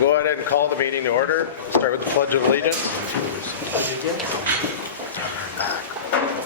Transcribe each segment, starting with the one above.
We'll go ahead and call the meeting to order. Start with the Pledge of Allegiance.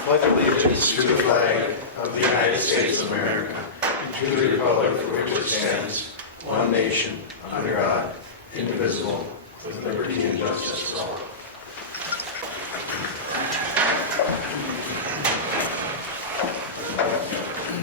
Pledge allegiance to the flag of the United States of America and to the republic for which it stands, one nation, under God, indivisible, with liberty and justice for all.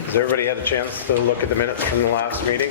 Has everybody had a chance to look at the minutes from the last meeting?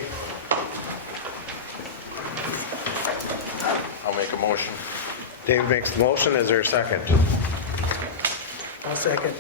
I'll make a motion. Dave makes the motion. Is there a second? I'll second.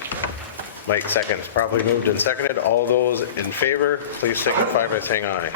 Mike seconds. Probably moved and seconded. All those in favor, please signify by saying aye.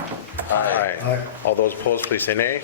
Aye. All those opposed, please say nay.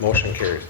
Motion carries.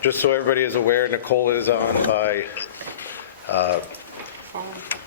Just so everybody is aware, Nicole is on by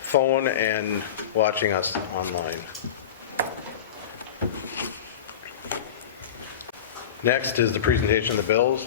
phone and watching us online. Next is the presentation of the bills.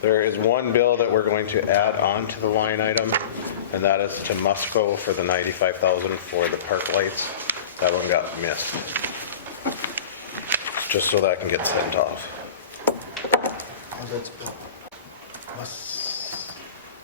There is one bill that we're going to add on to the line item, and that is to Musco for the $95,000 for the park lights. That one got missed. Just so that can get sent off. How's that spelled?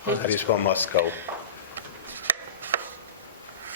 How do you spell Musco?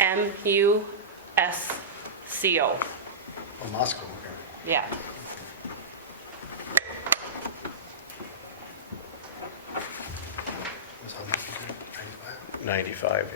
M-U-S-C-O. Oh, Moscow, okay. Yeah. That's how much is it? 95? 95,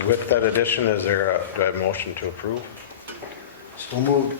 yeah. With that addition, is there do I have a motion to approve? So moved.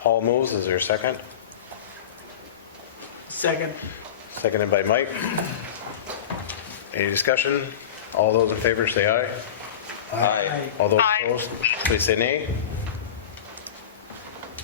Paul moves. Is there a second? Second. Seconded by Mike. Any discussion? All those in favor say aye. Aye. All those opposed, please say nay.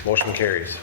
Motion carries.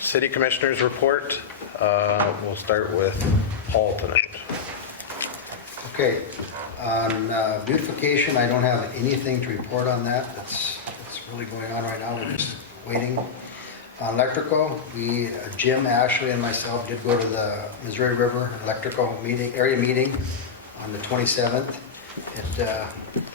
City Commissioners report. We'll start with Paul tonight. Okay, on beautification, I don't have anything to report on that. That's really going on right now. We're just waiting. On electrical, Jim, Ashley, and myself did go to the Missouri River electrical area meeting on the 27th.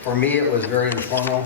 For me, it was very informational.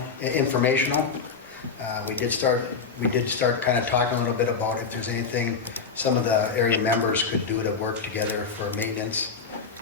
We did start kind of talking a little bit about if there's anything some of the area members could do to work together for maintenance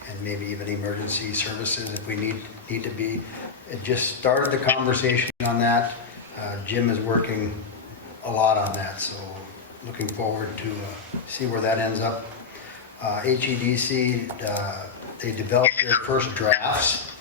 and maybe even emergency services if we need to be. It just started the conversation on that. Jim is working a lot on that, so looking forward to see where that ends up. HEDC, they developed their first drafts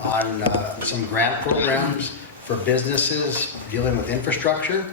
on some grant programs for businesses dealing with infrastructure.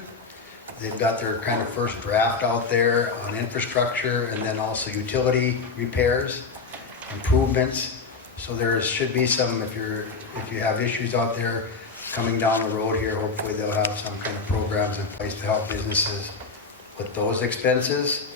They've got their kind of first draft out there on infrastructure and then also utility repairs, improvements. So there should be some, if you have issues out there coming down the road here, hopefully they'll have some kind of programs in place to help businesses with those expenses.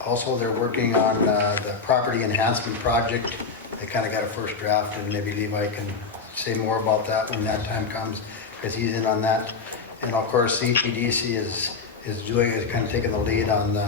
Also, they're working on the property enhancement project. They kind of got a first draft, and maybe Levi can say more about that when that time comes, because he's in on that. And of course, CTDC is kind of taking the lead on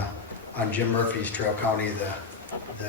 Jim Murphy's Trail County, the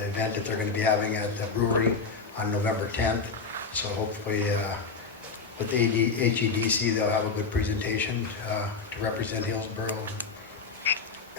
event that they're going to be having at the brewery on November 10th. So hopefully, with the HEDC, they'll have a good presentation to represent Hillsboro,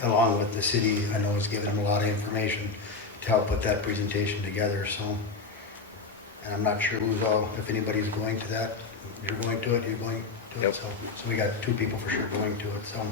along with the city. I know has given them a lot of information to help put that presentation together. So, and I'm not sure if anybody's going to that. You're going to it. You're going to Yep. it. So we got 2 people for sure going to it. So,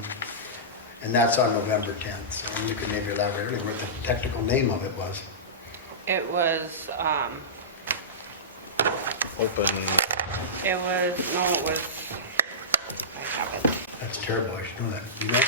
and that's on November 10th. So you can maybe elaborate earlier what the technical name of it was. It was, Open. I have it. That's terrible. I should know that. You know?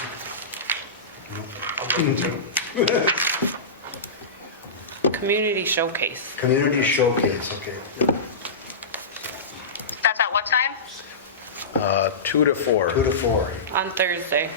No. Community Showcase. Community Showcase. Okay. That's at what time? 2 to 4. 2 to 4. On Thursday.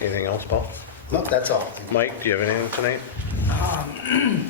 Anything else, Paul? Nope, that's all. Mike, do you have anything tonight?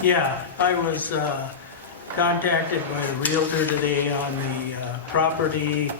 Yeah, I was contacted by a realtor today on the property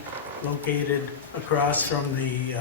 located across from the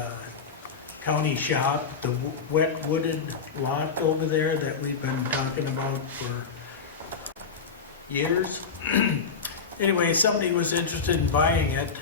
county shop, the wet wooded lot over there that we've been talking about for years. Anyway, somebody was interested in buying it,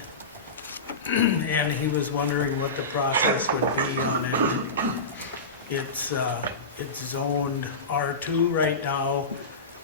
and he was wondering what the process would be on it. It's zoned R2 right now,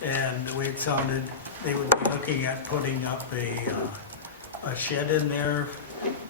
and the way it sounded, they would be looking at putting up a shed in there.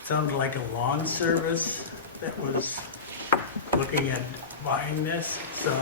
Sounded like a lawn service that was looking at buying this, so.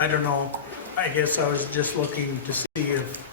I don't know, I guess I was just looking to see if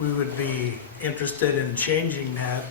we would be interested in changing that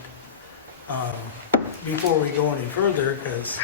before we go any further, because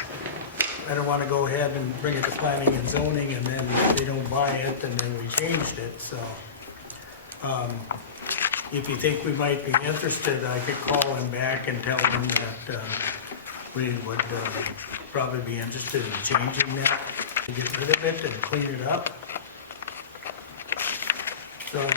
I don't want to go ahead and bring it to planning and zoning, and then they don't buy it, and then we changed it, so. If you think we might be interested, I could call him back and tell him that we would probably be interested in changing that, to get rid of it and clean it up. So,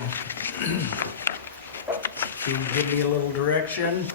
can you give me a little direction?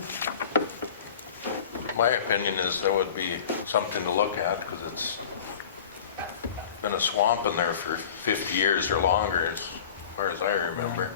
My opinion is that would be something to look at, because it's been a swamp in there for 50 years or longer, as far as I remember.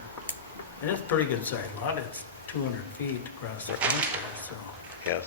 And it's a pretty good sized lot, it's 200 feet across the front there, so. Yes.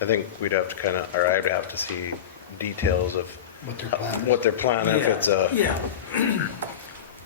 I think we'd have to kind of, or I'd have to see details of What their plan is. what their plan, if it's a, Yeah.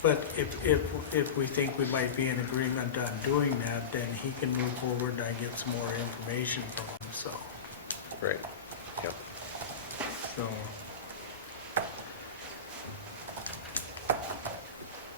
But if we think we might be in agreement on doing that, then he can move forward and I get some more information from him, so. right, yep. So,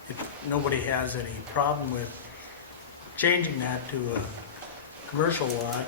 if nobody has any problem with changing that to a commercial lot,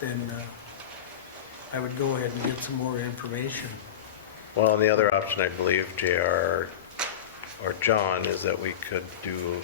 then I would go ahead and get some more information. Well, and the other option, I believe, JR or John, is that we could do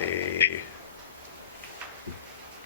a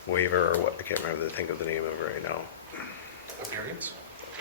waiver, or what, I can't remember, think of the name of it right now. A variance,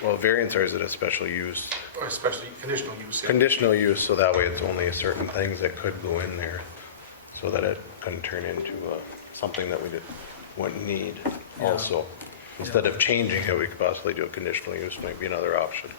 Well, variance, or is it a special use? or especially conditional use. Yeah. Conditional use, so that way it's only certain things that could go in there, so that it couldn't turn into something that we wouldn't need also. Instead of changing it, we could possibly do a conditional use, might be another option.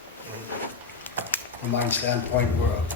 From my standpoint,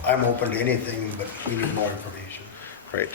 I'm open to anything, but we need more information. Right,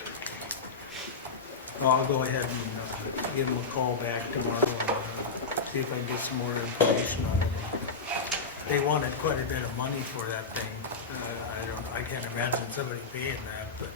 Well, I'll go ahead and give him a call back tomorrow and see if I can get some more information on it. They wanted quite a bit of money for that thing. I can't imagine somebody paying that, but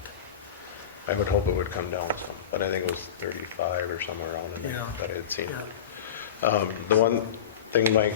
I would hope it would come down some, but I think it was 35 or somewhere around in there Yeah. that I had seen. yeah. The one thing, Mike,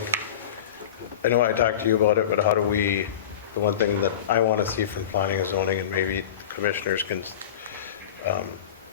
I know I talked to you about it, but how do we, the one thing that I want to see from planning and zoning, and maybe commissioners can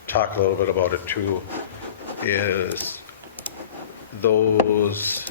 talk a little bit about it too, is those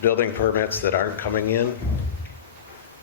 building permits that aren't coming in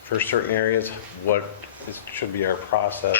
for certain areas, should be our process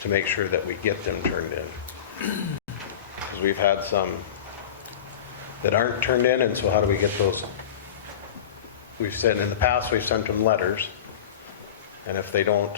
to make sure that we get them turned in. Because we've had some that aren't turned in, and so how do we get those? We've said in the past, we've sent them letters, and if they don't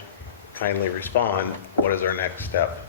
kindly respond, what is our next step?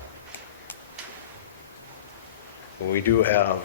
We do have,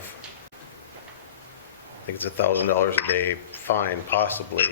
I think it's $1,000 a day fine possibly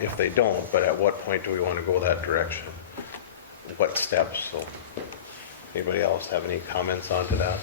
if they don't, but at what point do we want to go that direction? What steps? So anybody else have any comments onto that?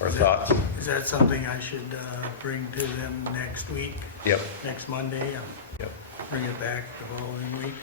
Or thoughts? Is that something I should bring to them next week, Yep, next Monday, and yep. bring it back the following week?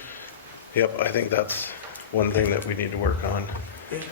Yep, I think that's one thing that we need to work on. Okay.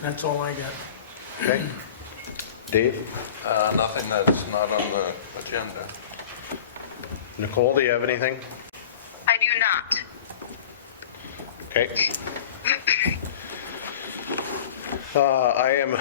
That's all I got. Okay? Dave? Nothing that's not on the agenda. Nicole, do you have anything? I do not. Okay. I am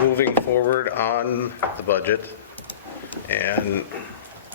moving forward on the budget and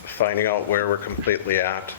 finding out where we're completely at.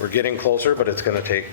We're getting closer, but it's going to take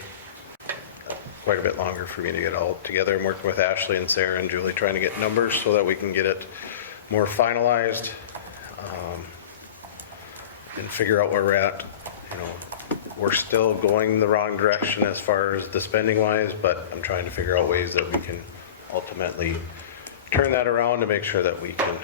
quite a bit longer for me to get all together. I'm working with Ashley and Sarah and Julie trying to get numbers so that we can get it more finalized and figure out where we're at. You know, we're still going the wrong direction as far as the spending wise, but I'm trying to figure out ways that we can ultimately turn that around to make sure that we can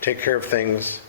take care of things,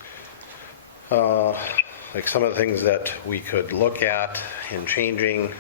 like some of the things that we could look at in changing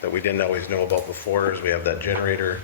that we didn't always know about before is we have that generator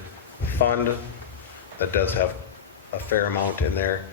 fund that does have a fair amount in there.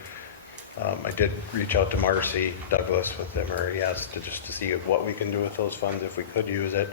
I did reach out to Marcy Douglas with MRES to see what we can do with those funds if we could use it.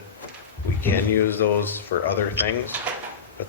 We can use those for other things, but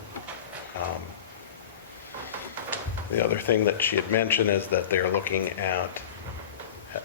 the other thing that she had mentioned is that they're looking at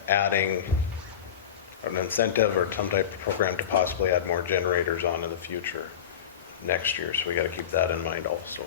adding an incentive or some type of program to possibly add more generators on in the future next year, so we got to keep that in mind also.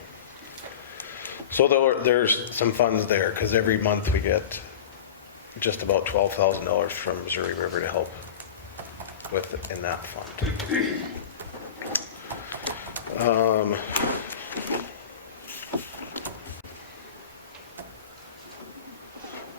So there's some funds there, because every month we get just about $12,000 from Missouri River to help with in that fund.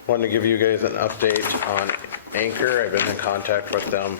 Wanted to give you guys an update on Anchor. I've been in contact with them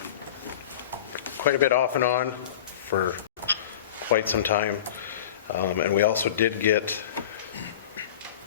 quite a bit off and on for quite some time. And we also did get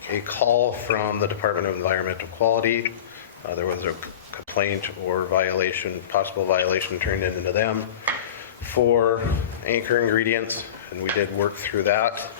a call from the Department of Environmental Quality. There was a complaint or violation, possible violation turned into them for Anchor ingredients, and we did work through that.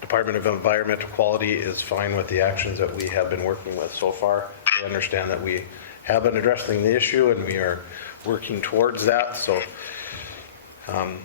Department of Environmental Quality is fine with the actions that we have been working with so far. They understand that we have been addressing the issue and we are working towards that, so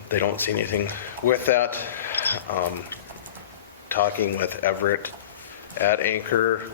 they don't see anything with that. Talking with Everett at Anchor,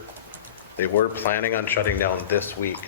they were planning on shutting down this week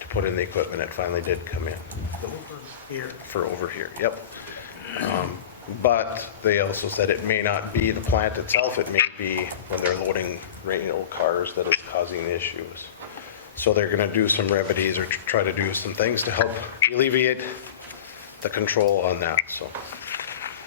to put in the equipment. It finally did come in. Here. For over here, yep. But they also said it may not be the plant itself, it may be when they're loading cars that is causing the issues. So they're gonna do some remedies or try to do some things to help alleviate the control on that. So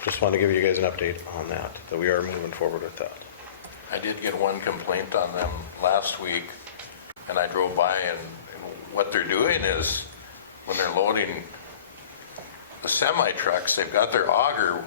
just wanted to give you guys an update on that we are moving forward with that. I did get one complaint on them last week, and I drove by, and what they're doing is when they're loading the semi trucks, they've got their auger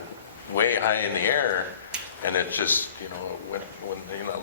way high in the air, and it just, when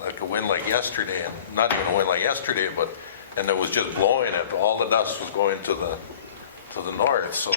like a wind like yesterday, and not even a wind like yesterday, but and it was just blowing it. All the dust was going to the north. So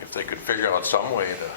if they could figure out some way to,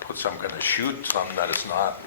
put some kind of chute, something that is not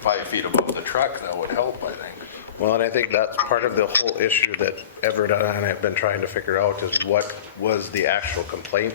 5 feet above the truck, that would help, I think. Well, and I think that's part of the whole issue that Everett and I have been trying to figure out is what was the actual complaint?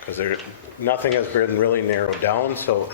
Because nothing has been really narrowed down, so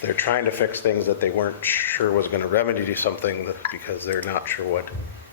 they're trying to fix things that they weren't sure was going to remedy something because they're not sure what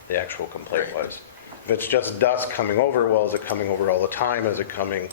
the actual complaint was. If it's just dust coming over, well, is it coming over all the time? Is it coming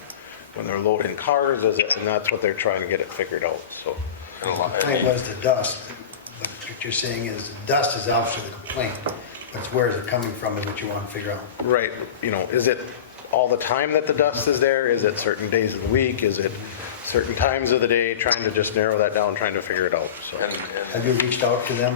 when they're loading cars? And that's what they're trying to get it figured out. So The complaint was the dust, but what you're saying is the dust is obviously the complaint, but it's where is it coming from is what you want to figure out. right, is it all the time that the dust is there? Is it certain days of the week? Is it certain times of the day? Trying to just narrow that down, trying to figure it out. So Have you reached out to them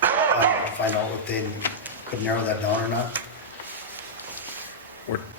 to find out if they could narrow that down or not?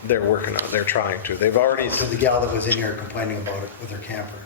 they're working on it. They're trying to. They've already. To the gal that was in here complaining about it with her camper.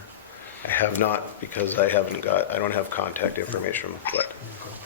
I have not, because I don't have contact information, but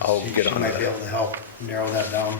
I'll get on She might that. be able to help narrow that down.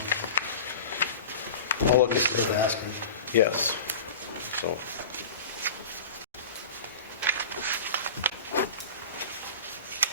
I'll look Just at worth asking. Yes, so.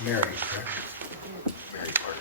Mary, correct? Mary Park.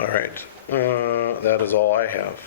All right, that is all I have.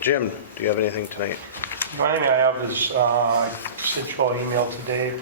Jim, do you have anything tonight? The only thing I have is, I sent you all an email today.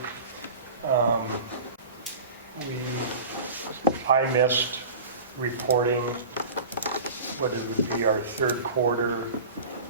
I missed reporting what it would be our third quarter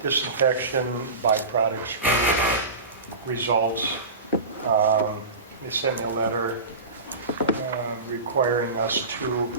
disinfection byproducts results. They sent me a letter requiring us to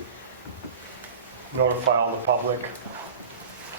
notify all the public,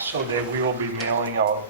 so that we will be mailing out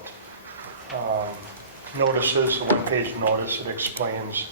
notices, a one-page notice that explains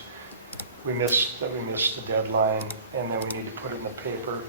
we missed the deadline, and then we need to put it in the paper.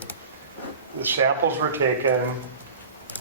The samples were taken,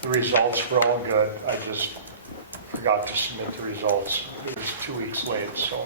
the results were all good. I just forgot to submit the results. It was 2 weeks late, so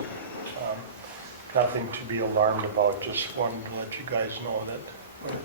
nothing to be alarmed about. Just wanted to let you guys know that when it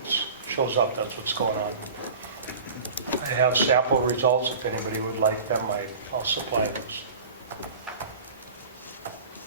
shows up, that's what's going on. I have sample results. If anybody would like them, I'll supply those.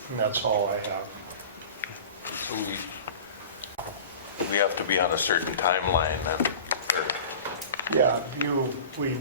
And that's all I have. So we have to be on a certain timeline then? Or- Yeah, we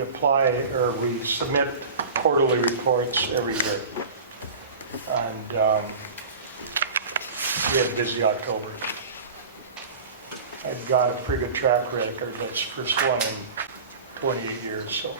apply, or we submit quarterly reports every year. And we had a busy October. I've got a pretty good track record. That's the first one in 28 years, so.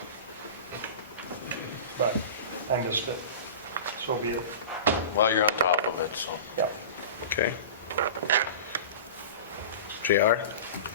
But I missed it. So be it. Well, you're on top of it, so. Yeah. Okay. JR?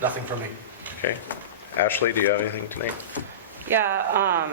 Nothing from me. Okay. Ashley, do you have anything tonight? Yeah,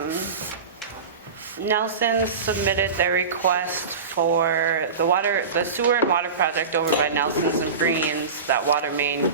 Nelson submitted their request for the sewer and water project over by Nelson's and Breen's, that water main,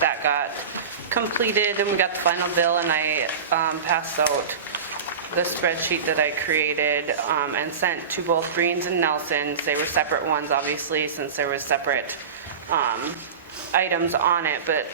that got completed, and we got the final bill, and I passed out the spreadsheet that I created and sent to both Breen's and Nelson's. They were separate ones, obviously, since there was separate items on it, but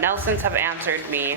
Nelson's have answered me.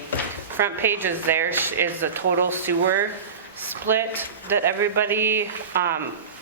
Front page is there is the total sewer split that everybody,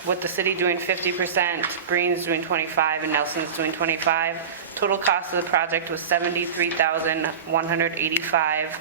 with the city doing 50%, Green's doing 25, and Nelson's doing 25. Total cost of the project was $73,185,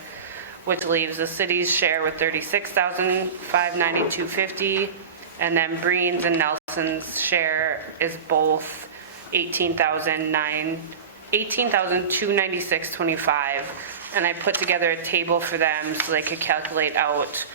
which leaves the city's share with $36,592.50, and then Breen's and Nelson's share is both $18,296.25. And I put together a table for them so they could calculate out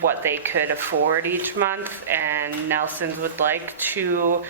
what they could afford each month. And Nelson's would like to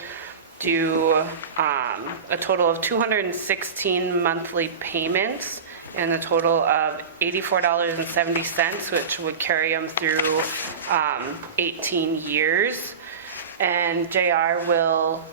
do a total of 216 monthly payments and a total of $84.70, which would carry them through 18 years. And JR will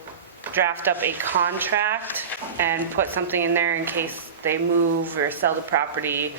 draft up a contract and put something in there in case they move or sell the property,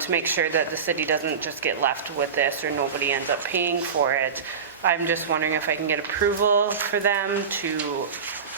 to make sure that the city doesn't just get left with this or nobody ends up paying for it. I'm just wondering if I can get approval for them to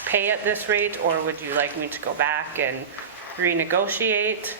pay at this rate, or would you like me to go back and renegotiate?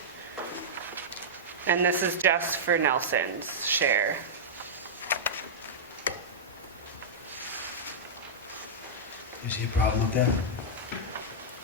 And this is just for Nelson's share. You see a problem with that?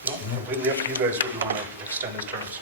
No, completely up to you guys what you want to extend his terms.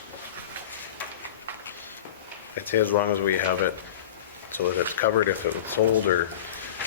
I'd say as long as we have it so that it's covered if it was sold or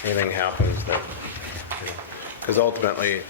anything happens that, because ultimately,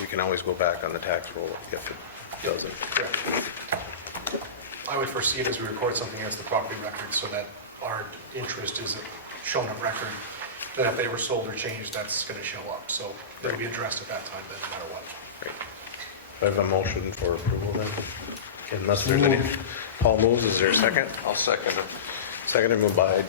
we can always go back on the tax roll if it doesn't. Correct. I would foresee it as we record something against the property record so that our interest is shown on record, that if they were sold or changed, that's going to show up. So it'll be addressed at that time then, no matter what. Right. I have a motion for approval then. Unless there's any, Paul moves, is there a second? I'll second it. Seconded moved by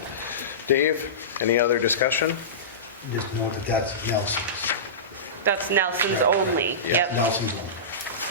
Dave. Any other discussion? Just note that that's Nelson's. That's Nelson's only. Yeah. Yep, Nelson's one.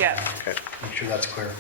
yep. Okay. Make sure that's clear.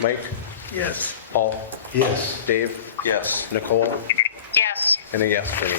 Mike? Yes. Paul? Yes. Dave? Yes. Nicole? Yes. And a yes for me.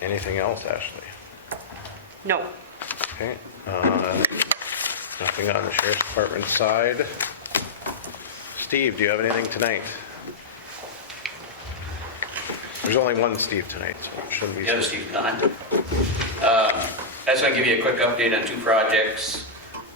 Anything else, Ashley? No. Okay. Nothing on the sheriff's department side. Steve, do you have anything tonight? There's only one Steve tonight, so it shouldn't be. The other Steve Kahn. I just want to give you a quick update on two projects.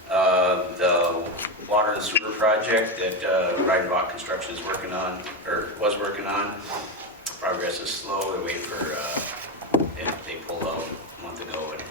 The water and sewer project that Reidenbach Construction is working on, or was working on. Progress is slow. They're waiting for, they pulled out a month ago, and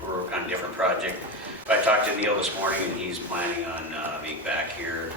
we're working on a different project. But I talked to Neil this morning, and he's planning on being back here.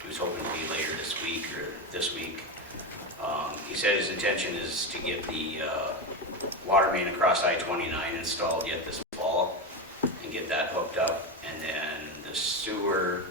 He was hoping to be later this week or this week. He said his intention is to get the water main across I-29 installed yet this fall and get that hooked up, and then the sewer,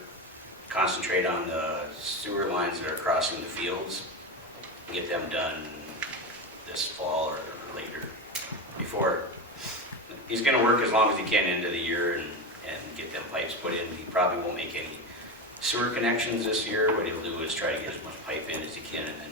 concentrate on the sewer lines that are crossing the fields, get them done this fall or later. Before, he's going to work as long as he can into the year and get them pipes put in. He probably won't make any sewer connections this year. What he'll do is try to get as much pipe in as he can and then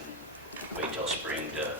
wait till spring to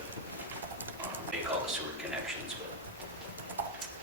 make all the sewer connections, but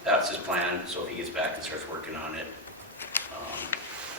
that's his plan, so if he gets back and starts working on it,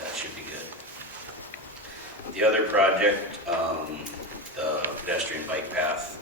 that should be good. The other project, the pedestrian bike path,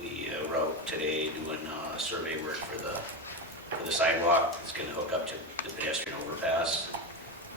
we route today doing survey work for the sidewalk. It's gonna hook up to the pedestrian overpass.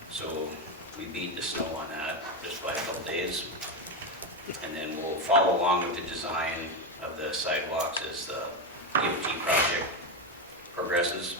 So we beat the snow on that just by a couple days. And then we'll follow along with the design of the sidewalks as the DOT project progresses.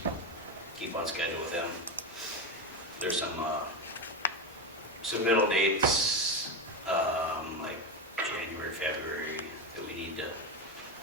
Keep on schedule with them. There's some middle dates, like January, February, that we need to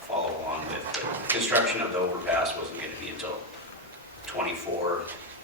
follow along with. But construction of the overpass wasn't going to be until 24.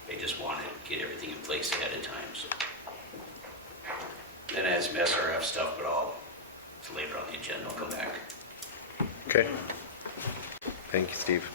They just wanted to get everything in place ahead of time. So then I had some SRF stuff, but it's later on the agenda. I'll come back. Okay. Thank you, Steve.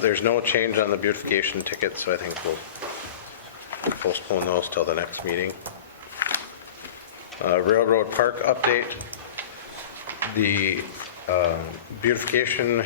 There's no change on the beautification ticket, so I think we'll postpone those till the next meeting. Railroad Park update. The beautification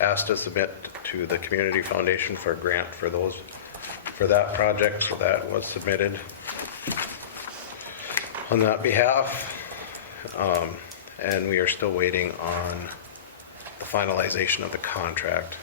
asked to submit to the Community Foundation for a grant for that project, so that was submitted on that behalf. And we are still waiting on the finalization of the contract.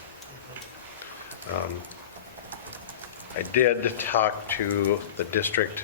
I did talk to the district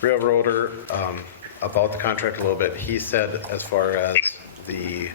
railroader about the contract a little bit. He said as far as the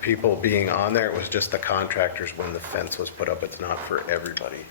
people being on there, it was just the contractors when the fence was put up. It's not for everybody,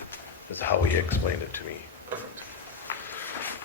is how he explained it to me.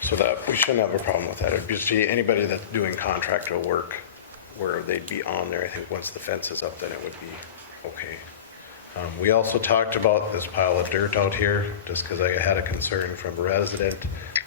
So that we shouldn't have a problem with that. It'd just be anybody that's doing contractor work where they'd be on there. I think once the fence is up, then it would be okay. We also talked about this pile of dirt out here, just because I had a concern from a resident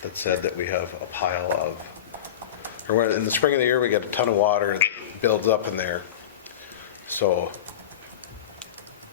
that said that we have a pile of, or in the spring of the year, we get a ton of water that builds up in there. So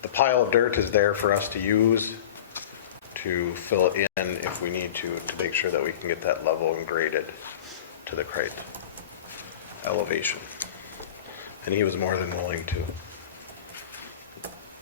the pile of dirt is there for us to use to fill in if we need to make sure that we can get that level and graded to the correct elevation. And he was more than willing to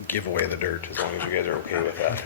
give away the dirt as long as you guys are okay with that.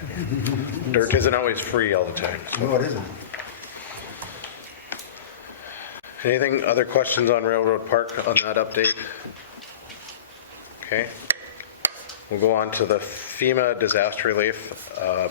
Dirt isn't always free all the time. No, it isn't. Anything, other questions on Railroad Park on that update? Okay. We'll go on to the FEMA disaster relief. I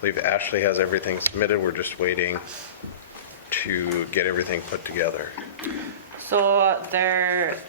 believe Ashley has everything submitted. We're just waiting to get everything put together. So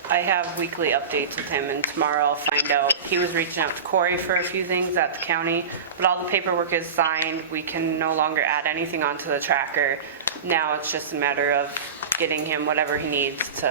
I have weekly updates with him, and tomorrow I'll find out. He was reaching out to Corey for a few things at the county, but all the paperwork is signed. We can no longer add anything onto the tracker. Now it's just a matter of getting him whatever he needs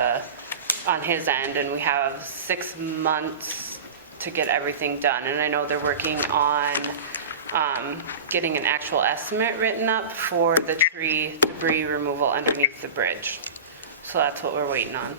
on his end, and we have 6 months to get everything done. And I know they're working on getting an actual estimate written up for the tree debris removal underneath the bridge. So that's what we're waiting on.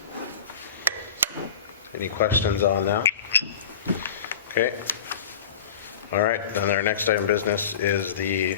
Any questions on that? Okay. All right, then our next item of business is the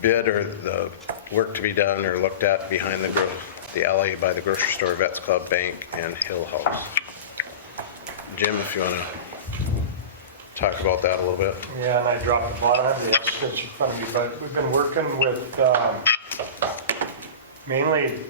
bid or the work to be done or looked at behind the alley by the grocery store, Vets Club, Bank, and Hill House. Jim, if you want to talk about that a little bit. Yeah, and I dropped the bottom of the estimates in front of me, but we've been working with mainly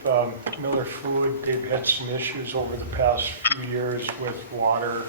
Miller Food. They've had some issues over the past few years with water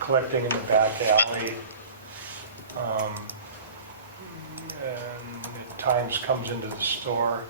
collecting in the back alley. And at times comes into the store.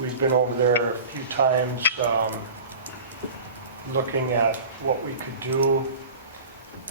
We've been over there a few times looking at what we could do.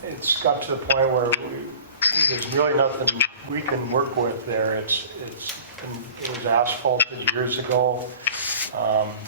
It's got to the point where there's really nothing we can work with there. It was asphalted years ago,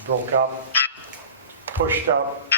broke up, pushed up.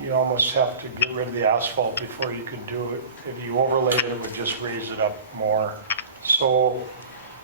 You almost have to get rid of the asphalt before you could do it. If you overlaid it, it would just raise it up more. So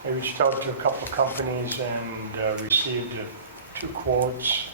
I reached out to a couple of companies and received 2 quotes.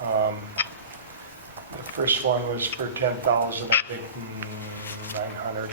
The first one was for $10,000, I think $900.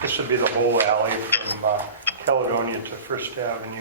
This this would be the whole alley from Caledonia to First Avenue.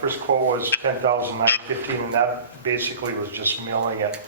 First quote was $10,915, and that basically was just milling it.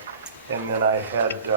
And then I had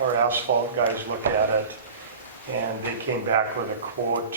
our asphalt guys look at it, and they came back with a quote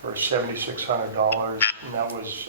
for $7,600, and that was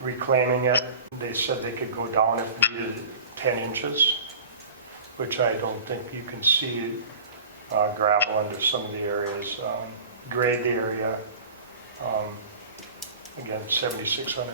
reclaiming it. They said they could go down if needed 10 inches, which I don't think you can see gravel into some of the areas. Grade the area, again, $7,600.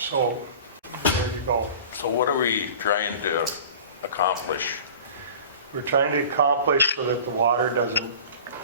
So, there you go. So what are we trying to accomplish? We're trying to accomplish so that the water doesn't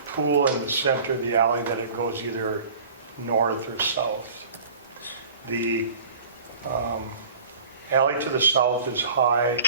pool in the center of the alley, that it goes either north or south. The alley to the south is high.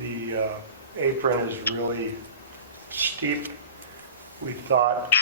The apron is really steep. We thought,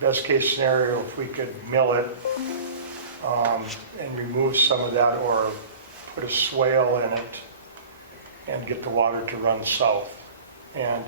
best case scenario, if we could mill it and remove some of that, or put a swale in it and get the water to run south. And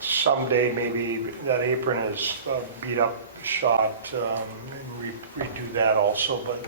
someday maybe that apron is beat up, shot, and redo that also. But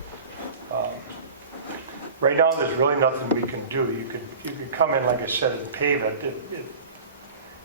right now, there's really nothing we can do. You could come in, like I said, and pave it.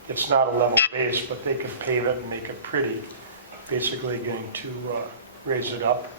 It's not a level base, but they could pave it and make it pretty. Basically going to raise it up.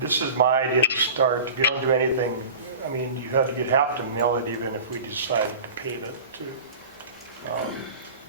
This is my idea to start. If you don't do anything, I mean, you'd have to mill it even if we decided to pave it, to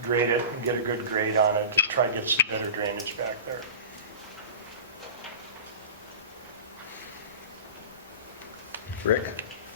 grade it and get a good grade on it, to try to get some better drainage back there. Rick,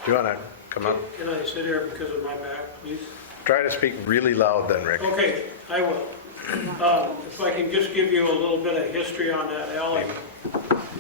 do you want to come up? Can I sit here because of my back, please? Try to speak really loud then, Rick. Okay, I will. If I can just give you a little bit of history on that alley.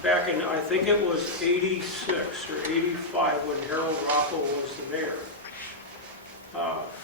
Back in, I think it was 86 or 85 when Harold Rocco was the mayor.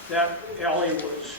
That alley was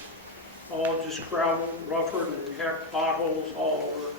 all just gravel, rougher and heck, potholes all over.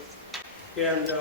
And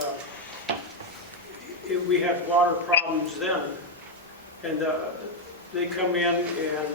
we had water problems then. And they come in and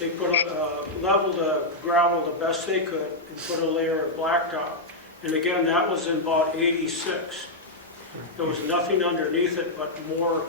they put leveled the gravel the best they could and put a layer of blacktop. And again, that was in about 86. There was nothing underneath it but more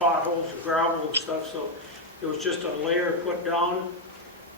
potholes, gravel and stuff. So it was just a layer put down,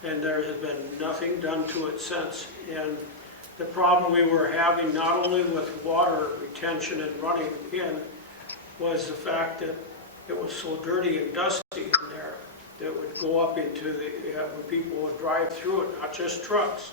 and there has been nothing done to it since. And the problem we were having, not only with water retention and running in, was the fact that it was so dirty and dusty in there that would go up into the, when people would drive through it, not just trucks.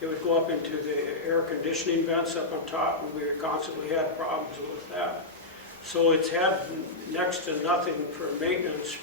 It would go up into the air conditioning vents up on top, and we constantly had problems with that. So it's had next to nothing for maintenance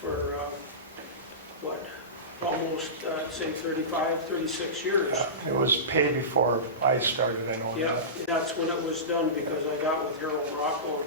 for, almost, I'd say 35, 36 years. It was paid before I started, I know Yeah, that. that's when it was done, because I got with Harold Rocco.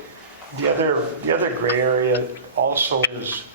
The other gray area also is,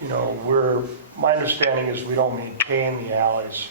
you know, my understanding is we don't maintain the alleys,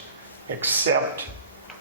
except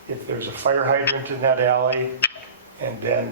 if there's a fire hydrant in that alley, and then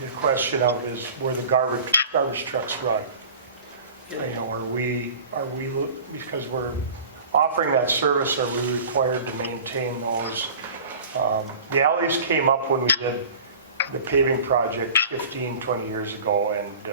the question of is where the garbage trucks run. You know, are we, because we're offering that service, are we required to maintain those? The alleys came up when we did the paving project 15, 20 years ago, and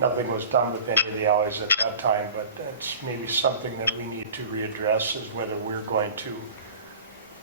nothing was done with any of the alleys at that time, but that's maybe something that we need to readdress, is whether we're going to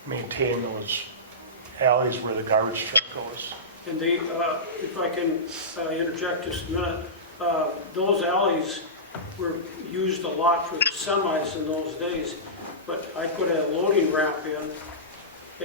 maintain those alleys where the garbage truck goes. And they, if I can interject just a minute, those alleys were used a lot for the semis in those days, but I put a loading ramp in,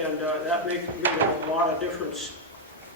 and that made a lot of difference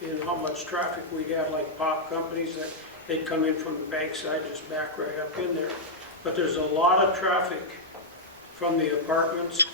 in how much traffic we had, like pop companies that they'd come in from the bankside, just back right up in there. But there's a lot of traffic from the apartments,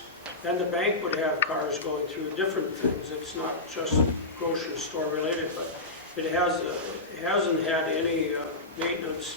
and the bank would have cars going through different things. It's not just grocery store related, but it hasn't had any maintenance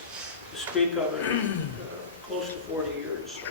to speak of in close to 40 years. So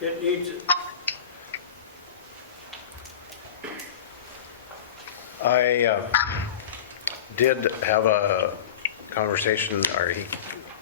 it needs it. I did have a conversation, or he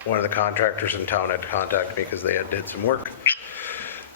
one of the contractors in town had contacted me because they had did some work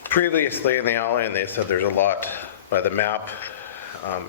previously in the alley, and they said there's a lot by the map.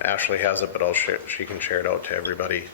Ashley has it, but she can share it out to everybody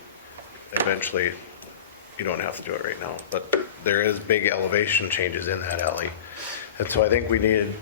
eventually. You don't have to do it right now, but there is big elevation changes in that alley. And so I think we needed,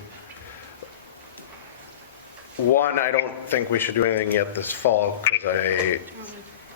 one, I don't think we should do anything yet this fall, because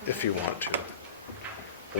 if you want to.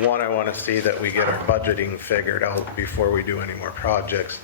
One, I want to see that we get our budgeting figured out before we do any more projects.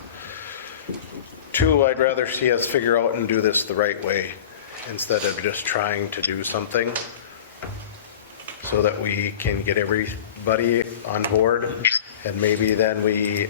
Two, I'd rather see us figure out and do this the right way instead of just trying to do something, so that we can get everybody on board, and maybe then we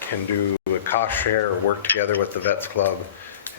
can do a cost share or work together with the Vets Club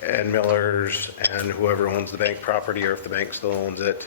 and Miller's and whoever owns the bank property, or if the bank still owns it,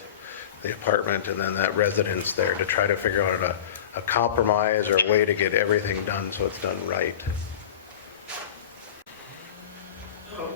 the apartment, and then that residence there, to try to figure out a compromise or a way to get everything done so it's done right.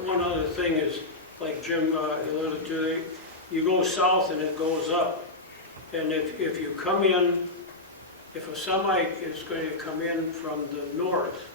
One other thing is, like Jim alluded to, you go south and it goes up. And if you come in, if a semi is going to come in from the north,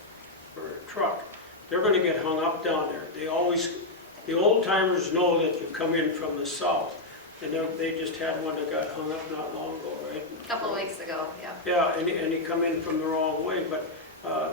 or a truck, they're going to get hung up down there. The old timers know that you come in from the south. And they just had one that got hung up not long ago, right? A couple of weeks ago, yeah. Yeah, and he come in from the wrong way, but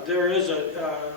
there is a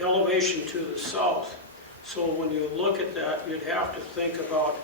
elevation to the south. So when you look at that, you'd have to think about,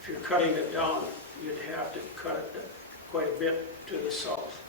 if you're cutting it down, you'd have to cut it quite a bit to the south.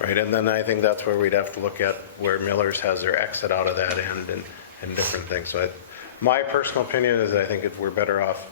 Right, and then I think that's where we'd have to look at where Miller's has their exit out of that end and different things. So my personal opinion is that I think if we're better off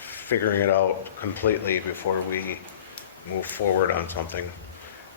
figuring it out completely before we move forward on something.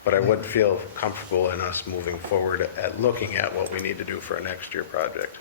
But I would feel comfortable in us moving forward at looking at what we need to do for a next year project.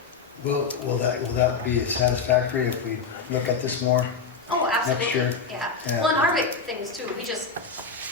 Will that be satisfactory if we look at this more? Oh, absolutely. Next year? Yeah. Yeah. Well, and our big thing is too,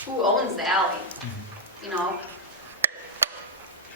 who owns the alley? You know?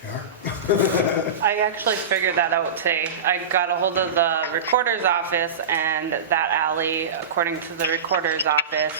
Sure. I actually figured that out today. I got a hold of the recorder's office, and that alley, according to the recorder's office,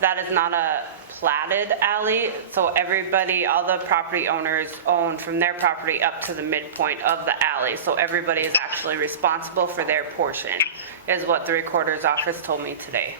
that is not a platted alley, so everybody, all the property owners own from their property up to the midpoint of the alley, so everybody is actually responsible for their portion, is what the recorder's office told me today.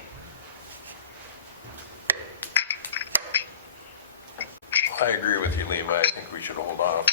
I agree with you, Levi. I think we should hold off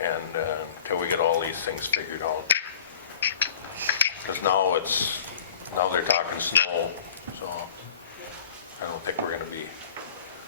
and until we get all these things figured out. Because now they're talking snow, so I don't think we're going to be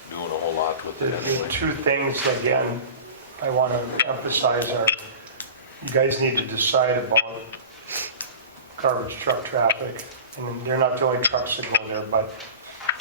doing a whole lot with it The anyway. two things, again, I want to emphasize are, you guys need to decide about garbage truck traffic. And they're not the only trucks that go there, but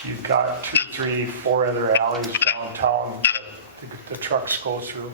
you've got 2, 3, 4 other alleys downtown that the trucks go through.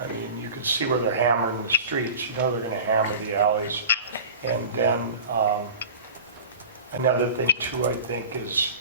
I mean, you can see where they're hammering the streets. You know they're going to hammer the alleys. And then another thing too, I think, is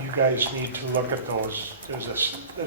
you guys need to look at those. There's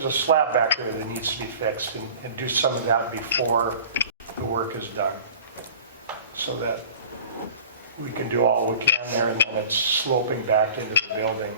a slab back there that needs to be fixed, and do some of that before the work is done, so that we can do all we can there, and then it's sloping back into the building.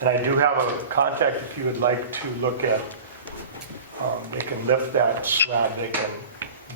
And I do have a contact if you would like to look at, they can lift that slab, they can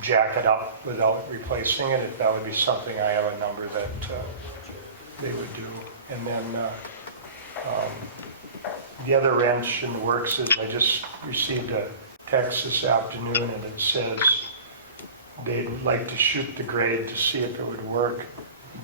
jack it up without replacing it, if that would be something. I have a number that they would do. And then the other wrench in the works is I just received a text this afternoon, and it says they'd like to shoot the grade to see if it would work,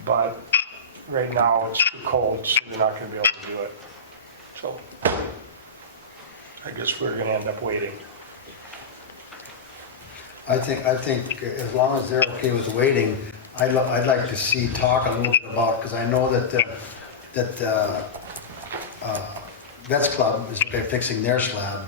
but right now it's too cold, so they're not going to be able to do it. So I guess we're going to end up waiting. I think as long as they're okay with waiting, I'd like to see, talk a little bit about, because I know that Vets Club is fixing their slab,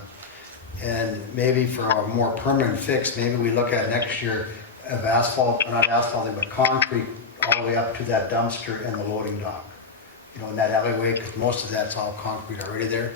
and maybe for a more permanent fix, maybe we look at next year of asphalt, not asphalting, but concrete all the way up to that dumpster and the loading dock. You know, in that alleyway, because most of that's all concrete already there.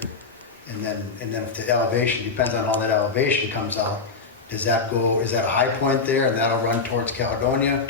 And then if the elevation, depends on how that elevation comes out, does that go, is that a high point there and that'll run towards Caledonia?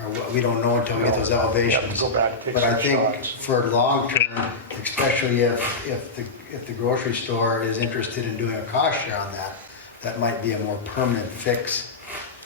Or we don't know until we get those elevations. Go back, take But I some think shots. for long term, especially if if the grocery store is interested in doing a cost share on that, that might be a more permanent fix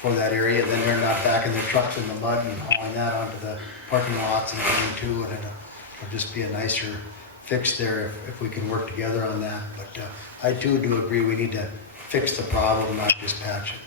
for that area. Then they're not backing their trucks in the mud and hauling that onto the parking lots and everything too. And it'll just be a nicer fix there if we can work together on that. But I too do agree we need to fix the problem, not just patch it.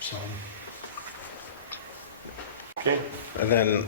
So. Okay, And then,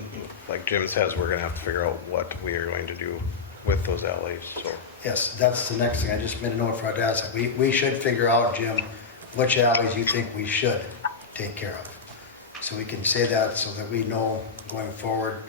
like Jim says, we're gonna have to figure out what we are going to do with those alleys, so. Yes, that's the next thing. I just made a note for our dad. We should figure out, Jim, which alleys you think we should take care of. So we can say that so that we know going forward,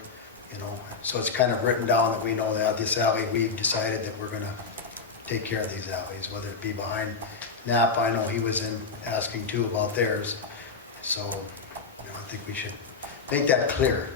you know, so it's kind of written down that we know that this alley, we've decided that we're gonna take care of these alleys, whether it be behind Napa. I know he was in asking too about theirs. So, you know, I think we should make that clear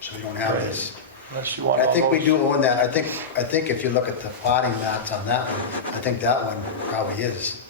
so we don't have this. unless you want I all think we those- do own that. I think if you look at the plotting mats on that one, I think that one probably is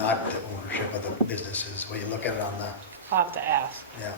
not the ownership of the businesses, when you look at it on that. I'll have to ask. Yeah.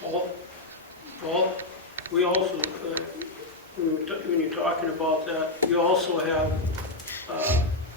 Paul, we also, when you're talking about that, you also have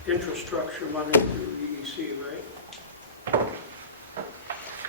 infrastructure money through EDC, right?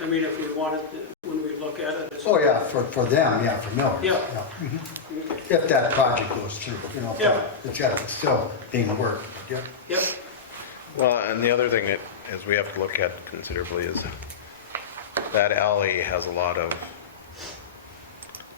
I mean, if we wanted, when we look at it. it's- Oh, yeah, for them, yeah, for Millers. Yeah. Okay. If that project goes through, you know, Yeah. it's still being worked, yeah. Yep, Well, and the other thing that is we have to look at considerably is that alley has a lot of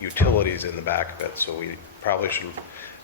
utilities in the back of it, so we probably should,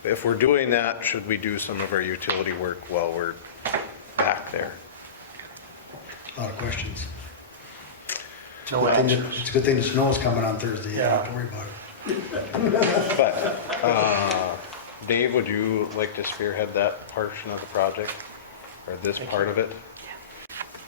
if we're doing that, should we do some of our utility work while we're back there? A lot of questions. No answers. It's a good thing the snow's coming on Thursday, you don't have to worry about it. But, Dave, would you like to spearhead that portion of the project, or this part of it,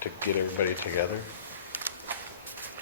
to get everybody together?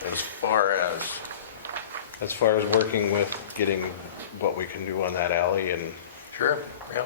As far as working with getting what we can do on that alley and sure, yeah.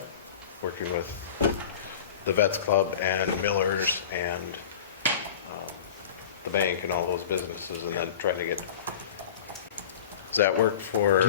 working with the Vets Club and Millers and the bank and all those businesses, and then trying to get, does that work for?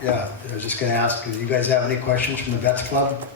Yeah, I was just gonna ask, do you guys have any questions from the Vets Club?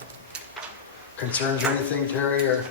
Concerns or anything, Terry, or?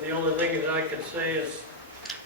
the only thing that I could say is,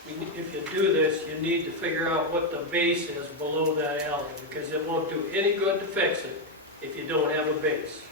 if you do this, you need to figure out what the base is below that alley, because it won't do any good to fix it if you don't have a base.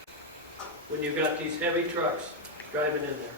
When you've got these heavy trucks driving in there.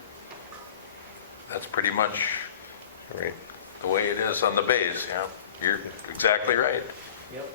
That's pretty much Right. the way it is on the base, yeah. You're exactly right. Yep.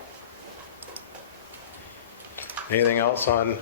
Anything else on,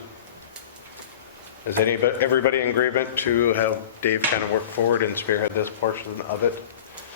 is everybody in agreement to have Dave kind of work forward and spearhead this portion of it?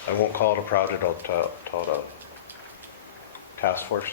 I won't call it a project, I'll call it a task force,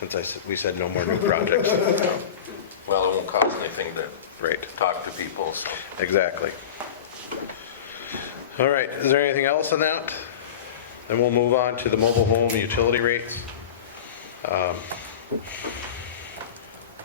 since we said no more new projects. Well, it won't cost anything to Right, talk to people, so. exactly. All right, is there anything else on that? Then we'll move on to the mobile home utility rates.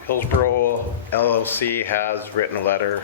Hillsboro LLC has written a letter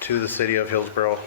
to the city of Hillsboro.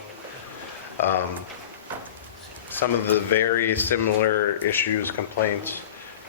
Some of the very similar issues, complaints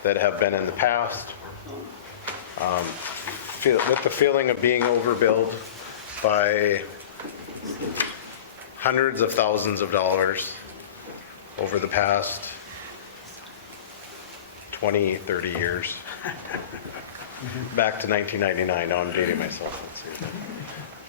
that have been in the past. With the feeling of being overbilled by hundreds of thousands of dollars over the past 20, 30 years. Back to 1999, now I'm dating myself.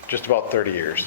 Just about 30 years.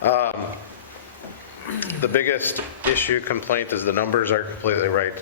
The biggest issue, complaint, is the numbers are completely right.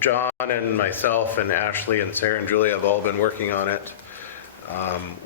John and myself and Ashley and Sarah and Julie have all been working on it.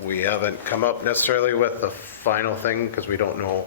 We haven't come up necessarily with the final thing because we don't know.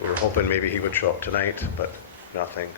We were hoping maybe he would show up tonight, but nothing.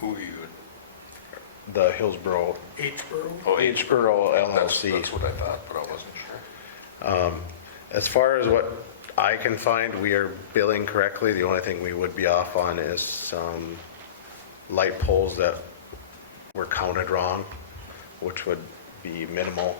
Who are you? The Hillsboro, Hillsboro. Hillsboro That's LLC. what I thought, but I wasn't sure. As far as what I can find, we are billing correctly. The only thing we would be off on is some light poles that were counted wrong, which would be minimal.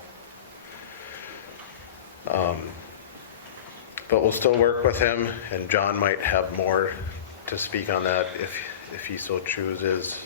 But we'll still work with him, and John might have more to speak on that if he so chooses.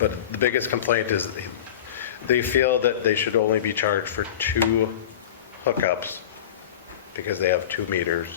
But the biggest complaint is they feel that they should only be charged for 2 hookups because they have 2 meters.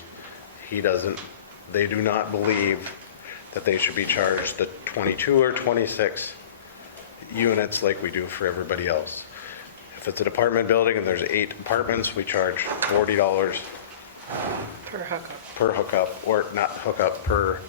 They do not believe that they should be charged the 22 or 26 units like we do for everybody else. If it's an apartment building and there's 8 apartments, we charge $40 per hookup, or not hookup, per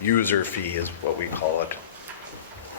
user fee is what we call it.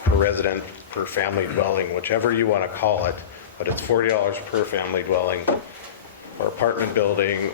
Per resident, per family dwelling, whichever you want to call it, but it's $40 per family dwelling or apartment building,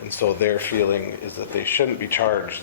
and so their feeling is that they shouldn't be charged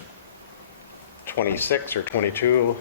26 or 22,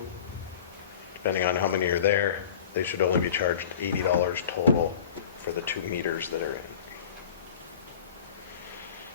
depending on how many are there. They should only be charged $80 total for the 2 meters that are in.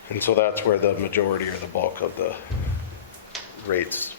And so that's where the majority or the bulk of the rates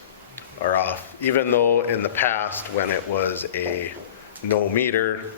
are off. Even though in the past, when it was a no meter,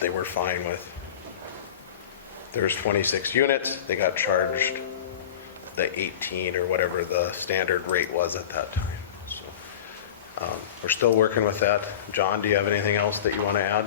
they were fine with. There's 26 units, they got charged the 18 or whatever the standard rate was at that time. So we're still working with that. John, do you have anything else that you want to add?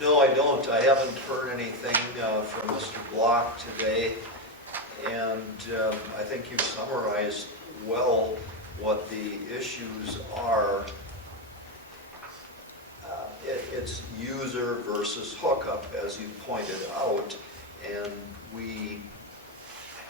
No, I don't. I haven't heard anything from Mr. Block today, and I think you've summarized well what the issues are. It's user versus hookup, as you pointed out, and we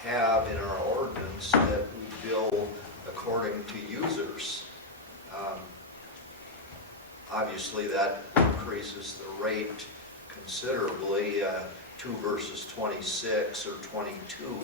have in our ordinance that we bill according to users. Obviously, that increases the rate considerably, 2 versus 26 or 22.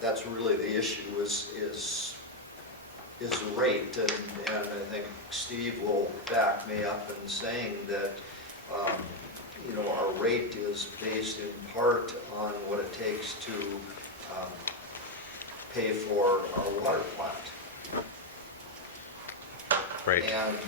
That's really the issue is the rate, and I think Steve will back me up in saying that our rate is based in part on what it takes to pay for our water plant. Right. And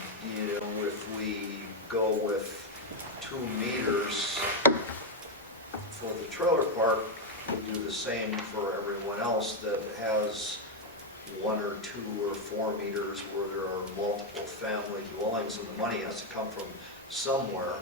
if we go with 2 meters for the trailer park, we do the same for everyone else that has 1 or 2 or 4 meters where there are multiple family dwellings, and the money has to come from somewhere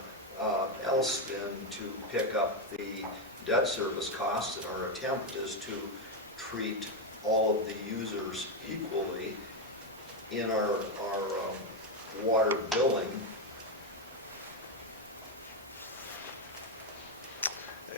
else then to pick up the debt service costs. And our attempt is to treat all of the users equally in our water billing.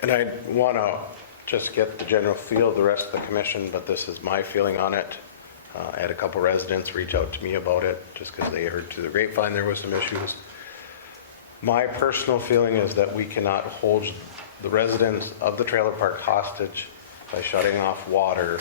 And I want to just get the general feel of the rest of the commission, but this is my feeling on it. I had a couple residents reach out to me about it just because they heard through the grapevine there was some issues. My personal feeling is that we cannot hold the residents of the trailer park hostage by shutting off water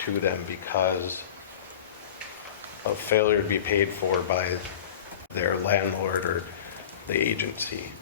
to them because of failure to be paid for by their landlord or the agency.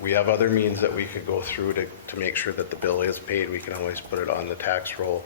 We have other means that we could go through to make sure that the bill is paid. We can always put it on the tax roll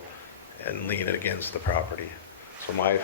and lien it against the property. So my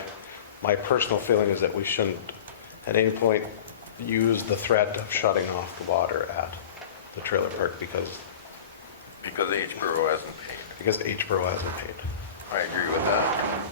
personal feeling is that we shouldn't at any point use the threat of shutting off the water at the trailer park because Hillsboro hasn't paid. Because Hillsboro hasn't paid. I agree with that.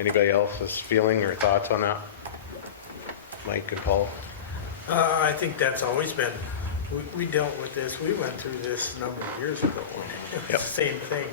Anybody else's feeling or thoughts on that? Mike and Paul? I think that's always been, we dealt with this, we went through this a number of years ago. It was the same thing.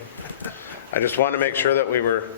I just want to make sure that we were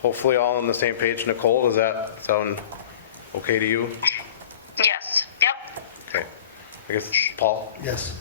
hopefully all on the same page. Nicole, does that sound okay to you? Yes, yep. Okay. I guess, Paul? Yes.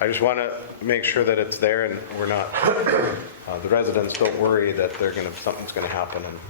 I just want to make sure that it's there and we're not, the residents don't worry that something's going to happen and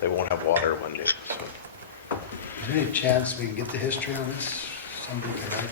they won't have water one day. So. Is there any chance we can get the history on this? Somebody can write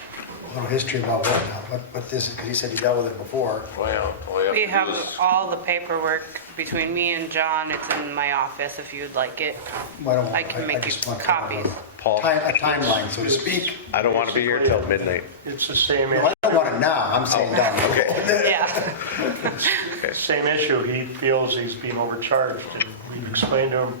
a little history about what this is, because he said he dealt with it before. Well, We have all the paperwork between me and John. It's in my office if you'd like it. I can make you just want copies. Paul? A timeline, so to speak. I don't want to be here till midnight. It's the same, Well, I don't want it now, I'm saying down the road. Yeah. same issue. He feels he's being overcharged, and we've explained to him,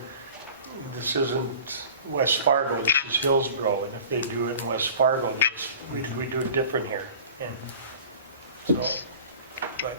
this isn't West Fargo, this is Hillsboro, and if they do it in West Fargo, we do it different here. And so, but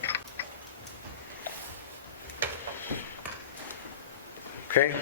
Okay.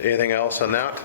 Anything else on that?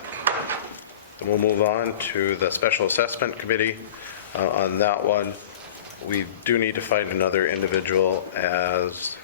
Then we'll move on to the Special Assessment Committee. On that one, we do need to find another individual as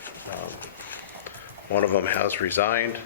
one of them has resigned.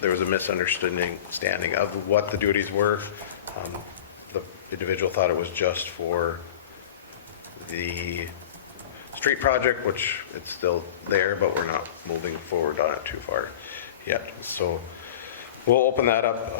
There was a misunderstanding of what the duties were. The individual thought it was just for the street project, which it's still there, but we're not moving forward on it too far yet. So we'll open that up.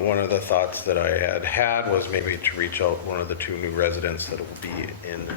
One of the thoughts that I had was maybe to reach out one of the 2 new residents that will be in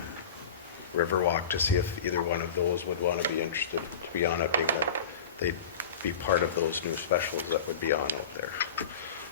Riverwalk to see if either one of those would want to be interested to be on it, being that they'd be part of those new specials that would be on out there.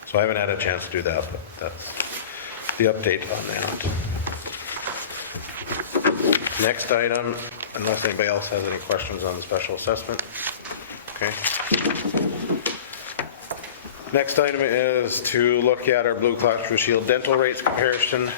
So I haven't had a chance to do that, but that's the update on that. Next item, unless anybody else has any questions on the special assessment. Okay. Next item is to look at our Blue Cross Blue Shield dental rates comparison.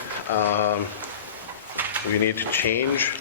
We need to change.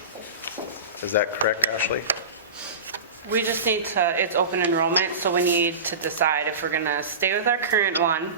Is that correct, Ashley? We just need to, it's open enrollment, so we need to decide if we're gonna stay with our current one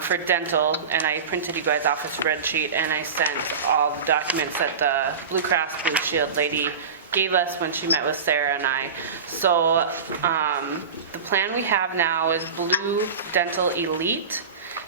for dental, and I printed you guys off a spreadsheet, and I sent all the documents that the Blue Cross Blue Shield lady gave us when she met with Sarah and I. So the plan we have now is Blue Dental Elite,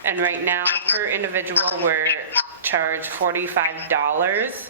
and right now per individual we're charged $45.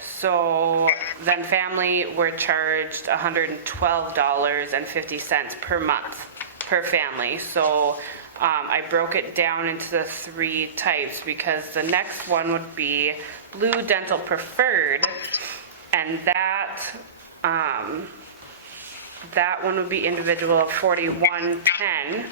So then family, we're charged $112.50 per month per family. So I broke it down into the 3 types because the next one would be Blue Dental Preferred, and that one would be individual $41.10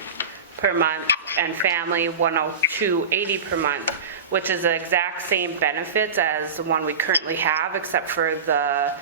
per month and family $102.80 per month, which is the exact same benefits as the one we currently have, except for the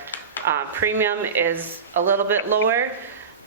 premium is a little bit lower.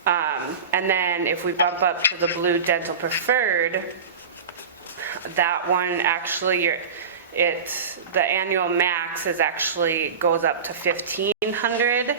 And then if we bump up to the Blue Dental Preferred, that one actually, the annual max is actually goes up to $1,500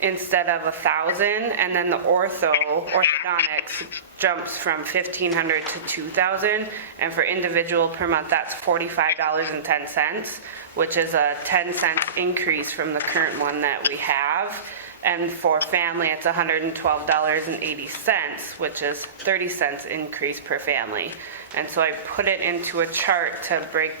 instead of $1,000, and then the orthodontics jumps from $1,500 to $2,000, and for individual per month that's $45.10, which is a 10-cent increase from the current one that we have. And for family it's $112.80, which is 30 cents increase per family. And so I put it into a chart to break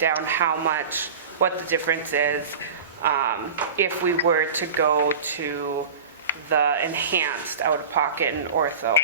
down what the difference is if we were to go to the enhanced out-of-pocket and ortho,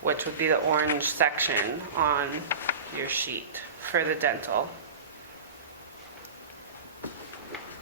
which would be the orange section on your sheet for the dental.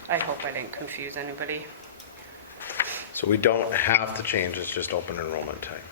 I hope I didn't confuse anybody. So we don't have to change, it's just open enrollment time.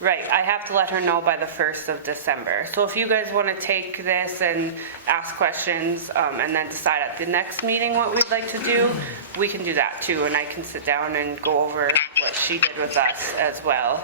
Right, I have to let her know by the 1st of December. So if you guys want to take this and ask questions and then decide at the next meeting what we'd like to do, we can do that too, and I can sit down and go over what she did with us as well.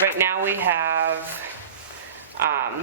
Right now we have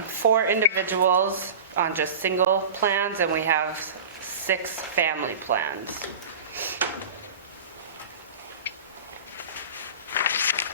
4 individuals on just single plans, and we have 6 family plans.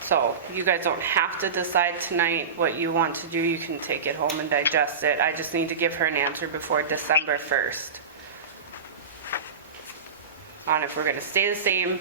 So you guys don't have to decide tonight what you want to do. You can take it home and digest it. I just need to give her an answer before December 1st on if we're going to stay the same,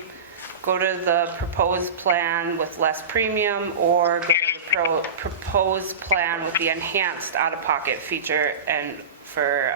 go to the proposed plan with less premium, or go to the proposed plan with the enhanced out-of-pocket feature and for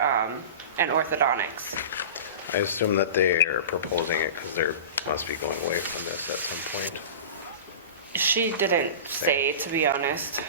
and orthodontics. I assume that they are proposing it because they must be going away from this at some point. She didn't say, to be honest.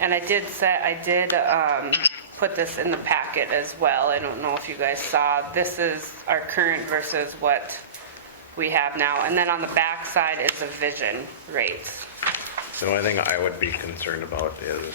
And I did put this in the packet as well. I don't know if you guys saw. This is our current versus what we have now. And then on the back side is the vision rates. The only thing I would be concerned about is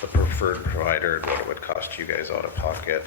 the preferred provider, what it would cost you guys out of pocket.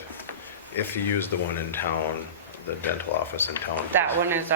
If you use the one in town, the dental office in town. That one is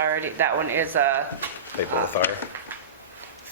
a... They both are?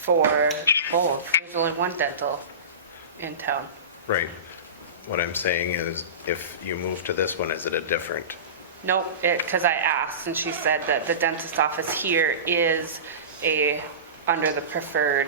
for both. There's only one dental in town. Right. What I'm saying is, if you move to this one, is it a different? Nope, because I asked, and she said that the dentist office here is under the preferred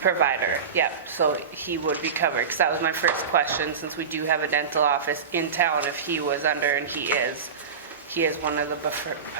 provider. Yep, so he would be covered, because that was my first question, since we do have a dental office in town, if he was under, and he is one of the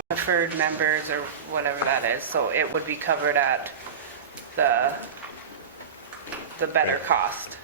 preferred members, or whatever that is, so it would be covered at the better cost.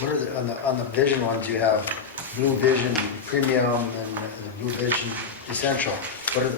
What are the, on the vision ones, you have Blue Vision Premium and the Blue Vision Essential.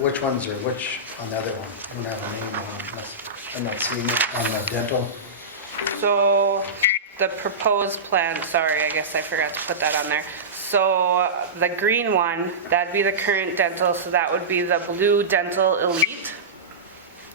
Which ones are which on the other one? I don't have a name on it. I'm not seeing it on the dental. So the proposed plan, sorry, I guess I forgot to put that on there. So the green one, that'd be the current dental, so that would be the Blue Dental Elite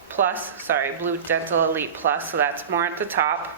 Plus, Blue Dental Elite Plus, so that's more at the top.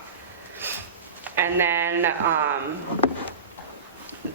And then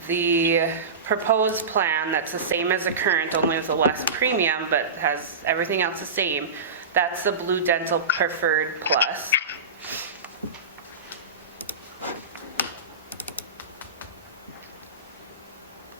the proposed plan, that's the same as the current, only with a less premium, but has everything else the same. That's the Blue Dental Preferred Plus.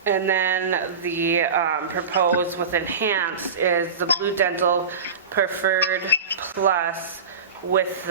And then the proposed with enhanced is the Blue Dental Preferred Plus with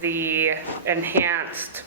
the enhanced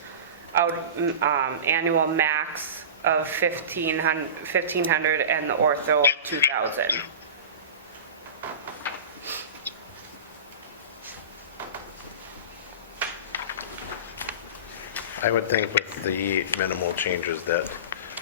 annual max of $1,500 and the ortho of $2,000. I would think with the minimal changes that,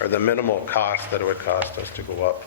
or the minimal cost that it would cost us to go up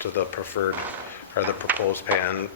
to the preferred, or the proposed plan,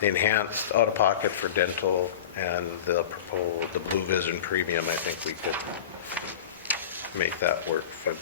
the enhanced out-of-pocket for dental and the Blue Vision Premium, I think we could make that work for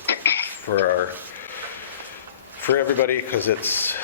everybody, because it's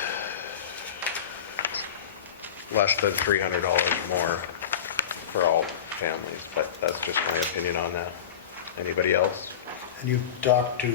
less than $300 more for all families, but that's just my opinion on that. Anybody else? And you talked to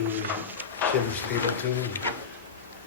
Jim's people too?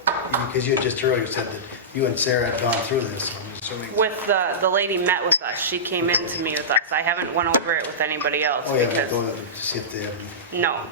Because you had just earlier said that you and Sarah had gone through this, I'm assuming. With the lady met with us, she came in to meet with us. I haven't went over it with anybody else. Oh, yeah, because- go to see if they have. No.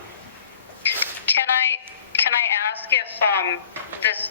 Can I ask if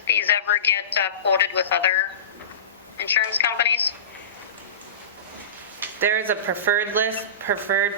these ever get quoted with other insurance companies? There's a preferred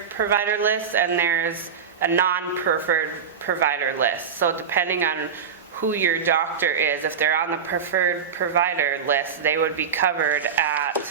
provider list, and there's a non-preferred provider list. So depending on who your doctor is, if they're on the preferred provider list, they would be covered at,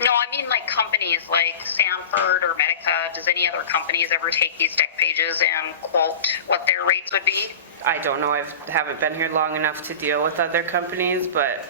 No, I mean like companies like Sanford or Medica. Does any other companies ever take these deck pages and quote what their rates would be? I don't know, I haven't been here long enough to deal with other companies, but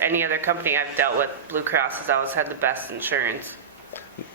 any other company I've dealt with, Blue Cross has always had the best insurance.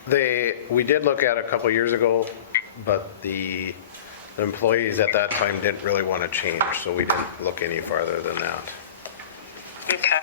We did look at it a couple years ago, but the employees at that time didn't really want to change, so we didn't look any farther than that. Okay.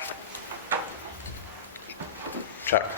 Chuck?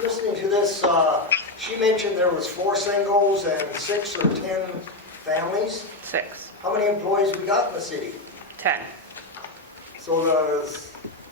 Listening to this, she mentioned there was 4 singles and 6 or 10 families. 6. How many employees we got in the city? 10. So the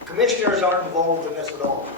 commissioners aren't involved in this at all.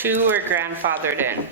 2 were grandfathered in.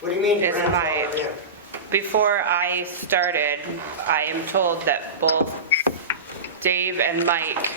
What do you mean Is grandfathered in? Before I started, I am told that both Dave and Mike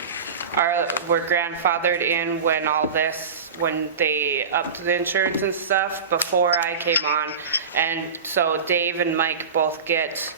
were grandfathered in when they upped the insurance and stuff before I came on. And so Dave and Mike both get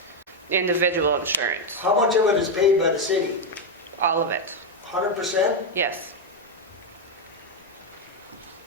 individual insurance. How much of it is paid by the city? All of it. 100%? Yes.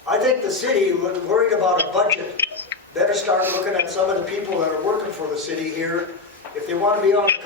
I think the city, worried about a budget, better start looking at some of the people that are working for the city here. If they want to be on the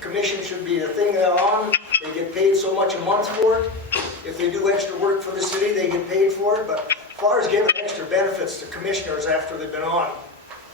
commission should be the thing they're on. They get paid so much a month for it. If they do extra work for the city, they get paid for it. But as far as giving extra benefits to commissioners after they've been on,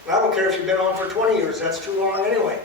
and I don't care if you've been on for 20 years, that's too long anyway.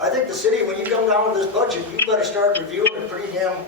I think the city, when you come down with this budget, you better start reviewing it pretty damn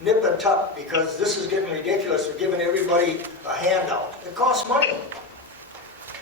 nip and tuck, because this is getting ridiculous. They're giving everybody a handout. It costs money.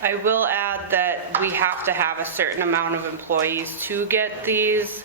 I will add that we have to have a certain amount of employees to get these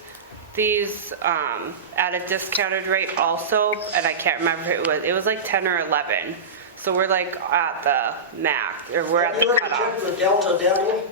these at a discounted rate also, and I can't remember if it was like 10 or 11. So we're like at the max, or we're at Have you the ever cutoff. checked with Delta Dental?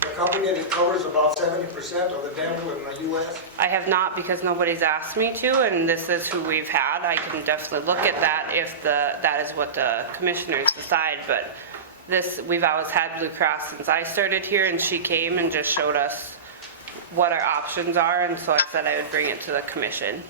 The company that covers about 70% of the dental in the US? I have not, because nobody's asked me to, and this is who we've had. I can definitely look at that if that is what the commissioners decide, but we've always had Blue Cross since I started here, and she came and just showed us what our options are, and so I said I would bring it to the commission.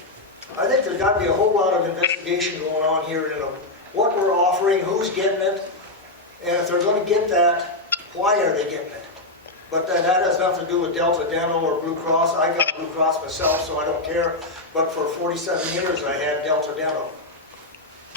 I think there's got to be a whole lot of investigation going on here, what we're offering, who's getting it, and if they're going to get that, why are they getting it? But that has nothing to do with Delta Dental or Blue Cross. I got Blue Cross myself, so I don't care. But for 47 years, I had Delta Dental.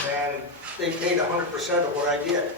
And they paid 100% of what I did.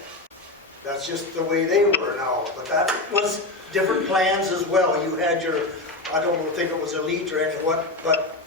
That's just the way they were now. But that was different plans as well. You had your, I don't think it was Elite or any what, but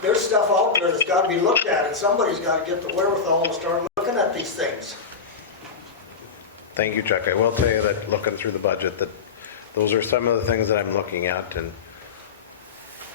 there's stuff out there that's got to be looked at, and somebody's got to get the wherewithal to start looking at these things. Thank you, Chuck. I will tell you that looking through the budget, that those are some of the things that I'm looking at, and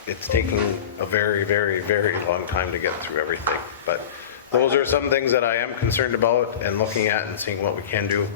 it's taking a very, very, very long time to get through everything. But those are some things that I am concerned about and looking at and seeing what we can do.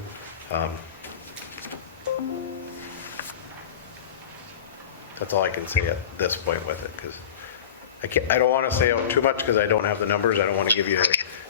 That's all I can say at this point with it, because I don't want to say out too much because I don't have the numbers. I don't want to give you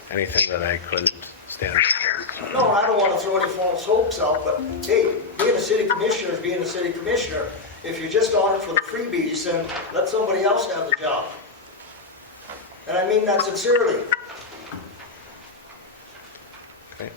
anything that I couldn't stand for. No, I don't want to throw any false hopes out, but hey, being a city commissioner is being a city commissioner. If you're just on it for the freebies, then let somebody else have the job. And I mean that sincerely. Okay.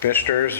Commissioners,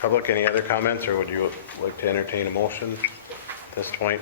public, any other comments, or would you like to entertain a motion at this point?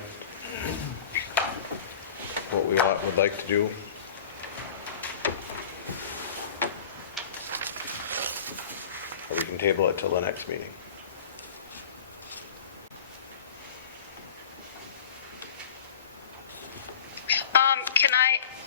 What we would like to do? Or we can table it till the next meeting.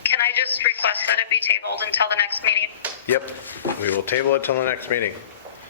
Can I just request that it be tabled until the next meeting? Yep, we will table it till the next meeting.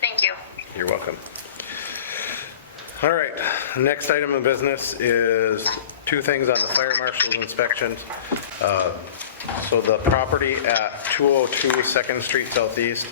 Thank you. You're welcome. All right, next item of business is two things on the fire marshal's inspections. So the property at 202 2nd Street Southeast,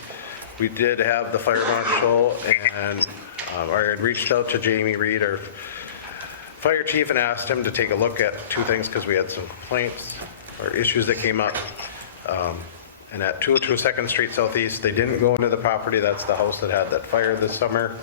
we did have the fire marshal, and I had reached out to Jamie Reed, our fire chief, and asked him to take a look at two things because we had some complaints or issues that came up. And at 202 2nd Street Southeast, they didn't go into the property. That's the house that had that fire this summer.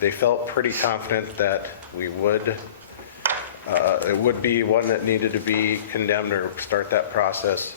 They felt pretty confident that we would, it would be one that needed to be condemned or start that process.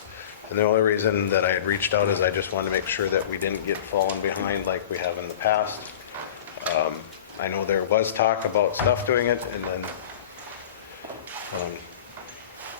And the only reason that I had reached out is I just wanted to make sure that we didn't get fallen behind like we have in the past. I know there was talk about stuff doing it, and then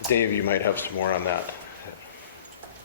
Dave, you might have some more on that.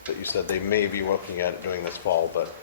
That you said they may be looking at doing this fall, but.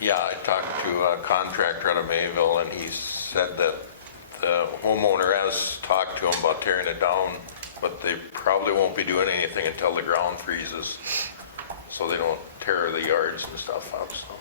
Yeah, I talked to a contractor out of Mayville, and he said that the homeowner has talked to him about tearing it down, but they probably won't be doing anything until the ground freezes, so they don't tear the yards and stuff up, so.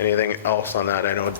Anything else on that? I know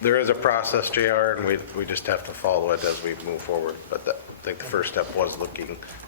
there is a process, JR, and we just have to follow it as we move forward, but I think the first step was the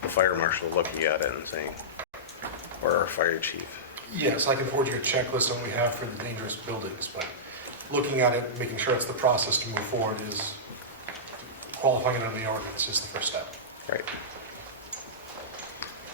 fire marshal looking at it and saying, or our fire chief. Yes, I can forward you a checklist on what we have for the dangerous buildings, but looking at it, making sure it's the process to move forward is qualifying it under the ordinance is the first step. Right.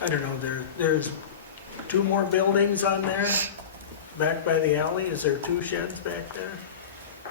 I don't know, there's two more buildings on there, back by the alley. Is there two sheds back there?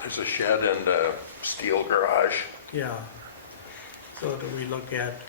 There's a shed and a steel garage. Yeah. So do we look at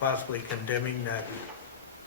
possibly condemning that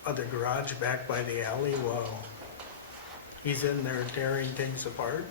other garage back by the alley while he's in there tearing things apart?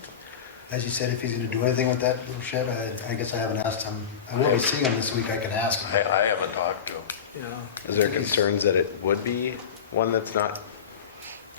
As you said, if he's gonna do anything with that little shed, I guess I haven't asked him. I will be seeing him this week, I can ask him. I haven't talked to him. Yeah. Is there concerns that it would be one that's not?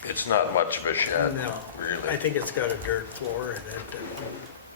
It's not much of a shed, No, really. I think it's got a dirt floor in it.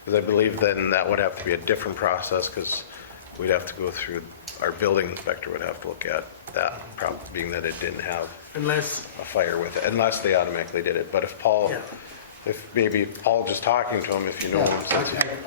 Because I believe then that would have to be a different process, because we'd have to go through, our building inspector would have to look at that, being that it didn't have Unless, a fire with it, unless they automatically did it. But if Paul Yeah. if maybe Paul just talking to him, if you know him.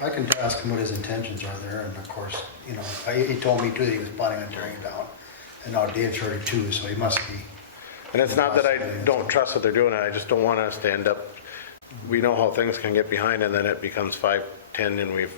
I can ask him what his intentions are there, and of course, you know, he told me too that he was planning on tearing it down. And now Dave's heard it too, so he must be. And it's not that I don't trust what they're doing, I just don't want us to end up, we know how things can get behind and then it becomes 5, 10, and we've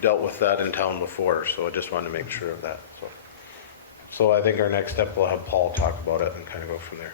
dealt with that in town before, so I just wanted to make sure of that, so. So I think our next step, we'll have Paul talk about it and kind of go from there.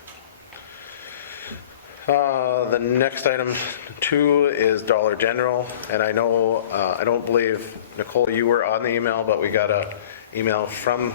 The next item 2 is Dollar General, and I know, I don't believe, Nicole, you were on the email, but we got a email from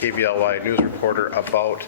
KVLY news reporter about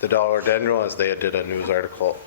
the Dollar General, as they did a news article,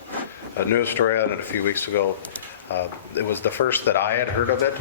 a news story on it a few weeks ago. It was the first that I had heard of it,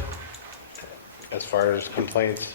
as far as complaints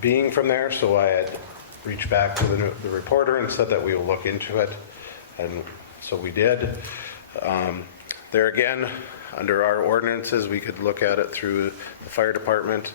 being from there, so I had reached back to the reporter and said that we will look into it, and so we did. There again, under our ordinances, we could look at it through the fire department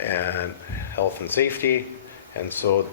and health and safety, and so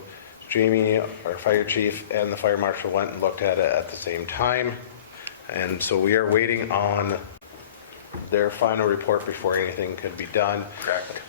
Jamie, our fire chief, and the fire marshal went and looked at it at the same time, and so we are waiting on their final report before anything could be done. Correct.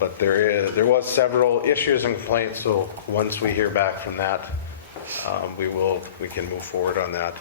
But there was several issues and complaints, so once we hear back from that, we can move forward on that.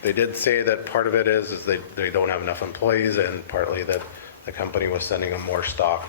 They did say that part of it is they don't have enough employees, and partly that the company was sending them more stock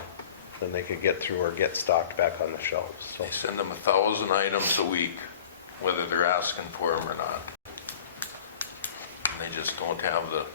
than they could get through or get stocked back on the shelves. So They send them 1,000 items a week, whether they're asking for them or not. And they just don't have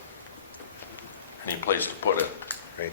any place to put it. right.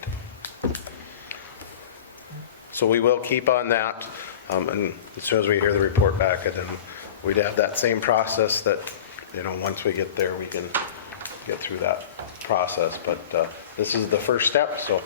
So we will keep on that, and as soon as we hear the report back, and then we'd have that same process that, you know, once we get there, we can get through that process. But this is the first step, so.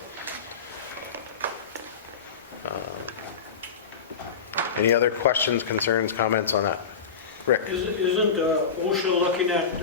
Any other questions, concerns, comments on that? Rick? Isn't OSHA looking at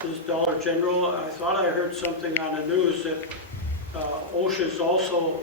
this Dollar General? I thought I heard something on the news that OSHA is also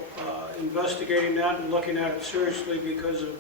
investigating that and looking at it seriously because of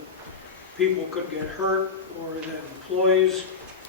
people could get hurt, or that employees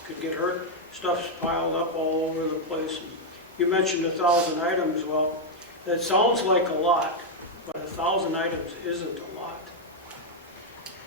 could get hurt. Stuff's piled up all over the place. You mentioned 1,000 items. Well, that sounds like a lot, but 1,000 items isn't a lot.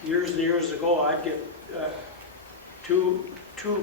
Years and years ago, I'd get two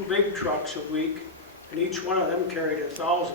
big trucks a week, and each one of them carried 1,000.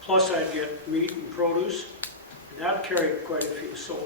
Plus, I'd get meat and produce, and that carried quite a few. So,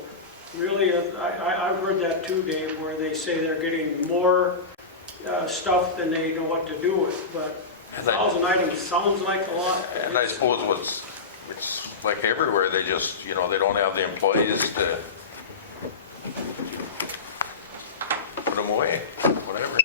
really, I've heard that too, Dave, where they say they're getting more stuff than they know what to do with. But 1,000 items sounds like a lot. And I suppose it's like everywhere, they just, you know, they don't have the employees to put them away, whatever.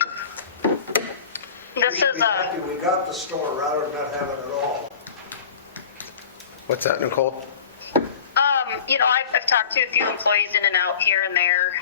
We should be happy we got the store rather than not having it all. What's that, Nicole? You know, I've talked to a few employees in and out here and there,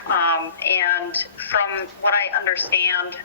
and from what I understand,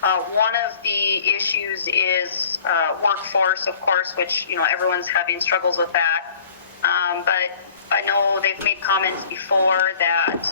one of the issues is workforce, of course, which, you know, everyone's having struggles with that. But I know they've made comments before that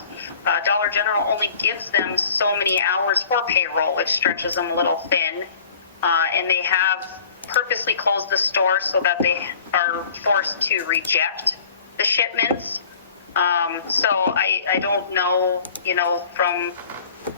Dollar General only gives them so many hours for payroll, which stretches them a little thin. And they have purposely closed the store so that they are forced to reject the shipments. So I don't know, you know, from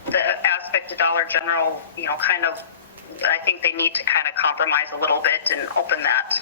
the aspect of Dollar General, you know, kind of, I think they need to kind of compromise a little bit and open that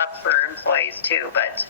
up for employees too. But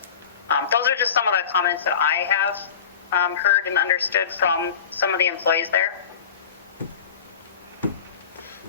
those are just some of the comments that I have heard and understood from some of the employees there.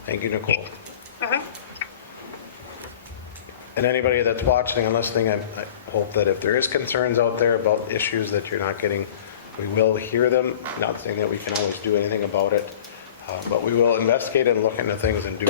Thank you, Nicole. Mm-hmm. And anybody that's watching and listening, I hope that if there is concerns out there about issues that you're not getting, we will hear them. Not saying that we can always do anything about it, but we will investigate and look into things and do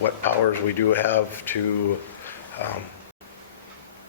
what powers we do have to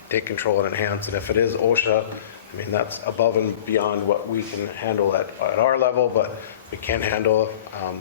take control and enhance. And if it is OSHA, I mean, that's above and beyond what we can handle at our level, but we can handle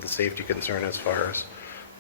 the safety concern as far as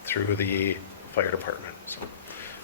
through the fire department. So,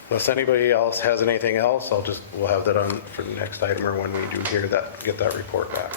unless anybody else has anything else, we'll have that on for the next item or when we do hear that, get that report back.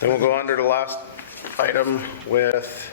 Then we'll go on to the last item with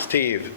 Steve.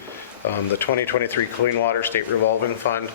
the 2023 Clean Water State Revolving Fund.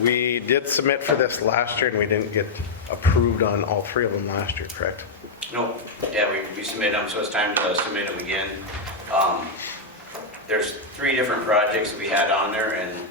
We did submit for this last year and we didn't get approved on all 3 of them last year, correct? No, yeah, we submitted them, so it's time to submit them again. There's 3 different projects that we had on there, and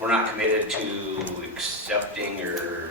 we're not committed to accepting or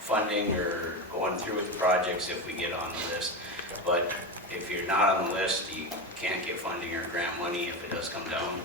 funding or going through with the projects if we get on the list. But if you're not on the list, you can't get funding or grant money if it does come down.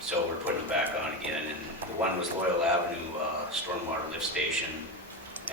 So we're putting it back on again, and the one was Loyal Avenue stormwater lift station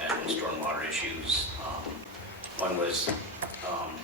and stormwater issues. One was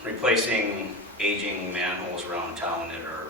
replacing aging manholes around town that are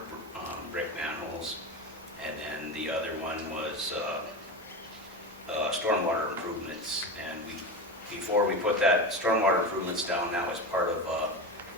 brick manholes, and then the other one was stormwater improvements. And before we put that stormwater improvements down, that was part of the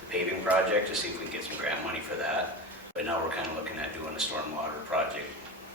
paving project to see if we can get some grant money for that. But now we're kind of looking at doing a stormwater project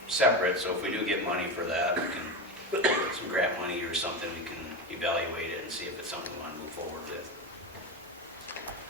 separate, so if we do get money for that, we can get some grant money or something, we can evaluate it and see if it's something we want to move forward with.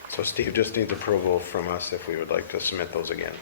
So Steve just needs approval from us if we would like to submit those again.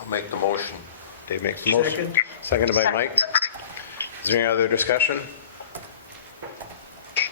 I'll make the motion. Dave makes the motion. Second. Seconded by Mike. Is there any other discussion?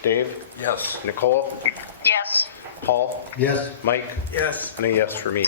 Dave? Yes. Nicole? Yes. Paul? Yes? Mike? Yes. And a yes for me.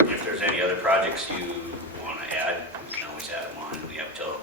If there's any other projects you want to add, we can always add them on. We have till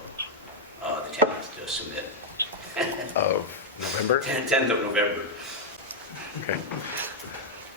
the 10th to submit. Of November? 10th of November. Okay.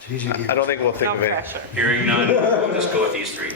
It's easy to I don't think we'll think No of it. pressure. Hearing none, we'll just go with these 3.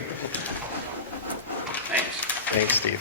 Thanks. Thanks, Steve.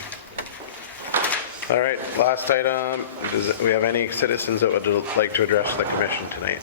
All right, last item. Do we have any citizens that would like to address the commission tonight?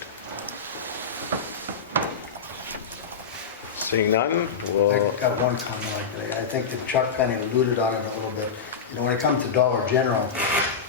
Seeing none, we'll, I got one comment like that. I think that Chuck kind of alluded on it a little bit. You know, when it comes to Dollar General,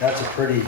that's a pretty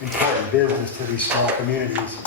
important business to these small communities.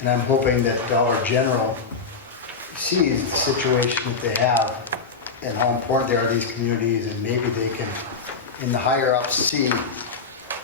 And I'm hoping that Dollar General sees the situation that they have and how important they are to these communities, and maybe they can, in the higher ups, see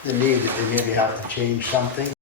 the need that they maybe have to change something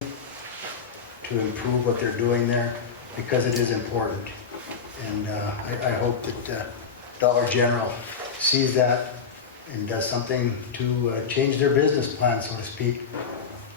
to improve what they're doing there, because it is important. And I hope that Dollar General sees that and does something to change their business plan, so to speak,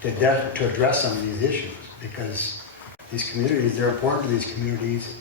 to address some of these issues, because these communities, they're important to these communities,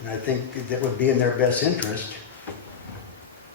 and I think that would be in their best interest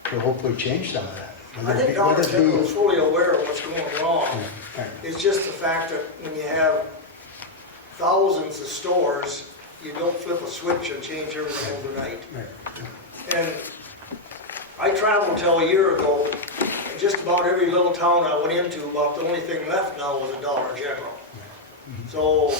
to hopefully change some of that. I think Dollar General is fully aware of what's going wrong. Right. It's just the fact that when you have thousands of stores, you don't flip a switch and change everything overnight. Right. And I traveled till a year ago, and just about every little town I went into, about the only thing left now was a Dollar General. So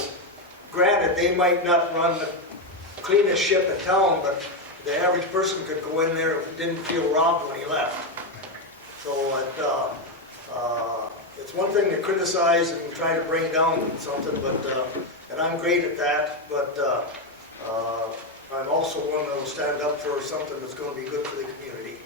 granted, they might not run the cleanest ship in town, but the average person could go in there and didn't feel robbed when he left. So it's one thing to criticize and try to bring down something, but and I'm great at that, but I'm also one that will stand up for something that's going to be good for the community.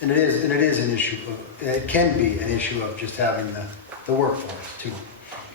And it is an issue, it can be an issue of just having the workforce too.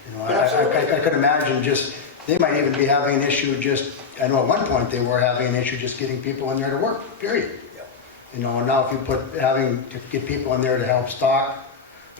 You know, I could imagine just, they might even be having an issue just, I know at one point they were having an issue just getting people in there to work, period. Yep. You know, and now if you put, having to get people in there to help stock,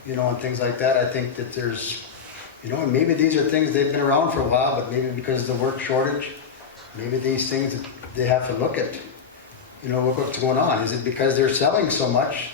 you know, and things like that, I think that there's, you know, and maybe these are things they've been around for a while, but maybe because of the work shortage, maybe these things that they have to look at, you know, look what's going on. Is it because they're selling so much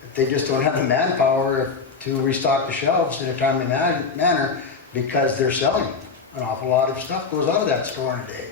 that they just don't have the manpower to restock the shelves in a timely manner because they're selling an awful lot of stuff goes out of that store in a day.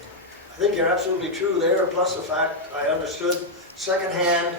I think you're absolutely true there, plus the fact I understood secondhand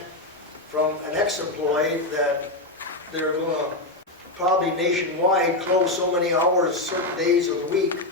from an ex-employee that they're going to probably nationwide close so many hours certain days of the week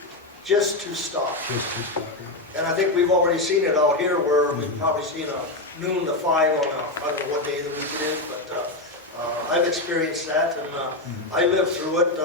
just to stock. Just to stock, yeah. And I think we've already seen it out here where we've probably seen a noon to 5 on a, I don't know what day of the week it is, but I've experienced that, and I lived through it.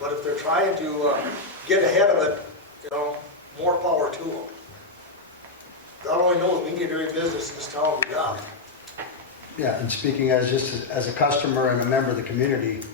But if they're trying to get ahead of it, you know, more power to them. God only knows we need every business in this town we got. Yeah, and speaking as a customer and a member of the community,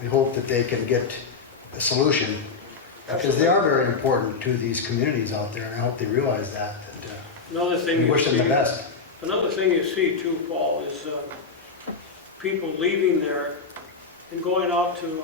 we hope that they can get a solution, because they are very important to these communities out there, and I hope they realize that. Another thing We you wish them the see, best. another thing you see too, Paul, is people leaving there and going out to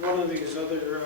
one of these other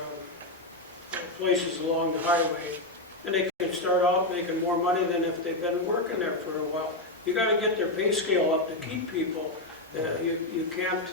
places along the highway, and they can start out making more money than if they've been working there for a while. You gotta get their pay scale up to keep people. You can't,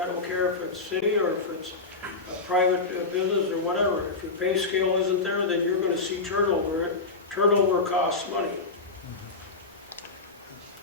I don't care if it's city or if it's a private business or whatever. If your pay scale isn't there, then you're gonna see turnover. Turnover costs money.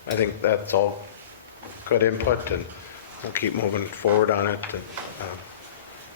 I think that's all good input, and we'll keep moving forward on it.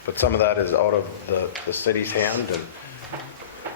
But some of that is out of the city's hand, and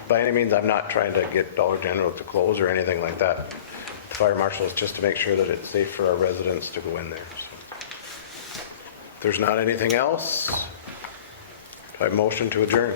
by any means, I'm not trying to get Dollar General to close or anything like that. The fire marshal is just to make sure that it's safe for our residents to go in there. So, if there's not anything else, do I have a motion to adjourn?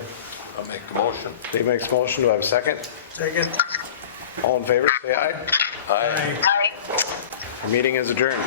I'll make the motion. Dave makes a motion, do I have a second? Second. All in favor, say aye. Aye. Aye. The meeting is adjourned.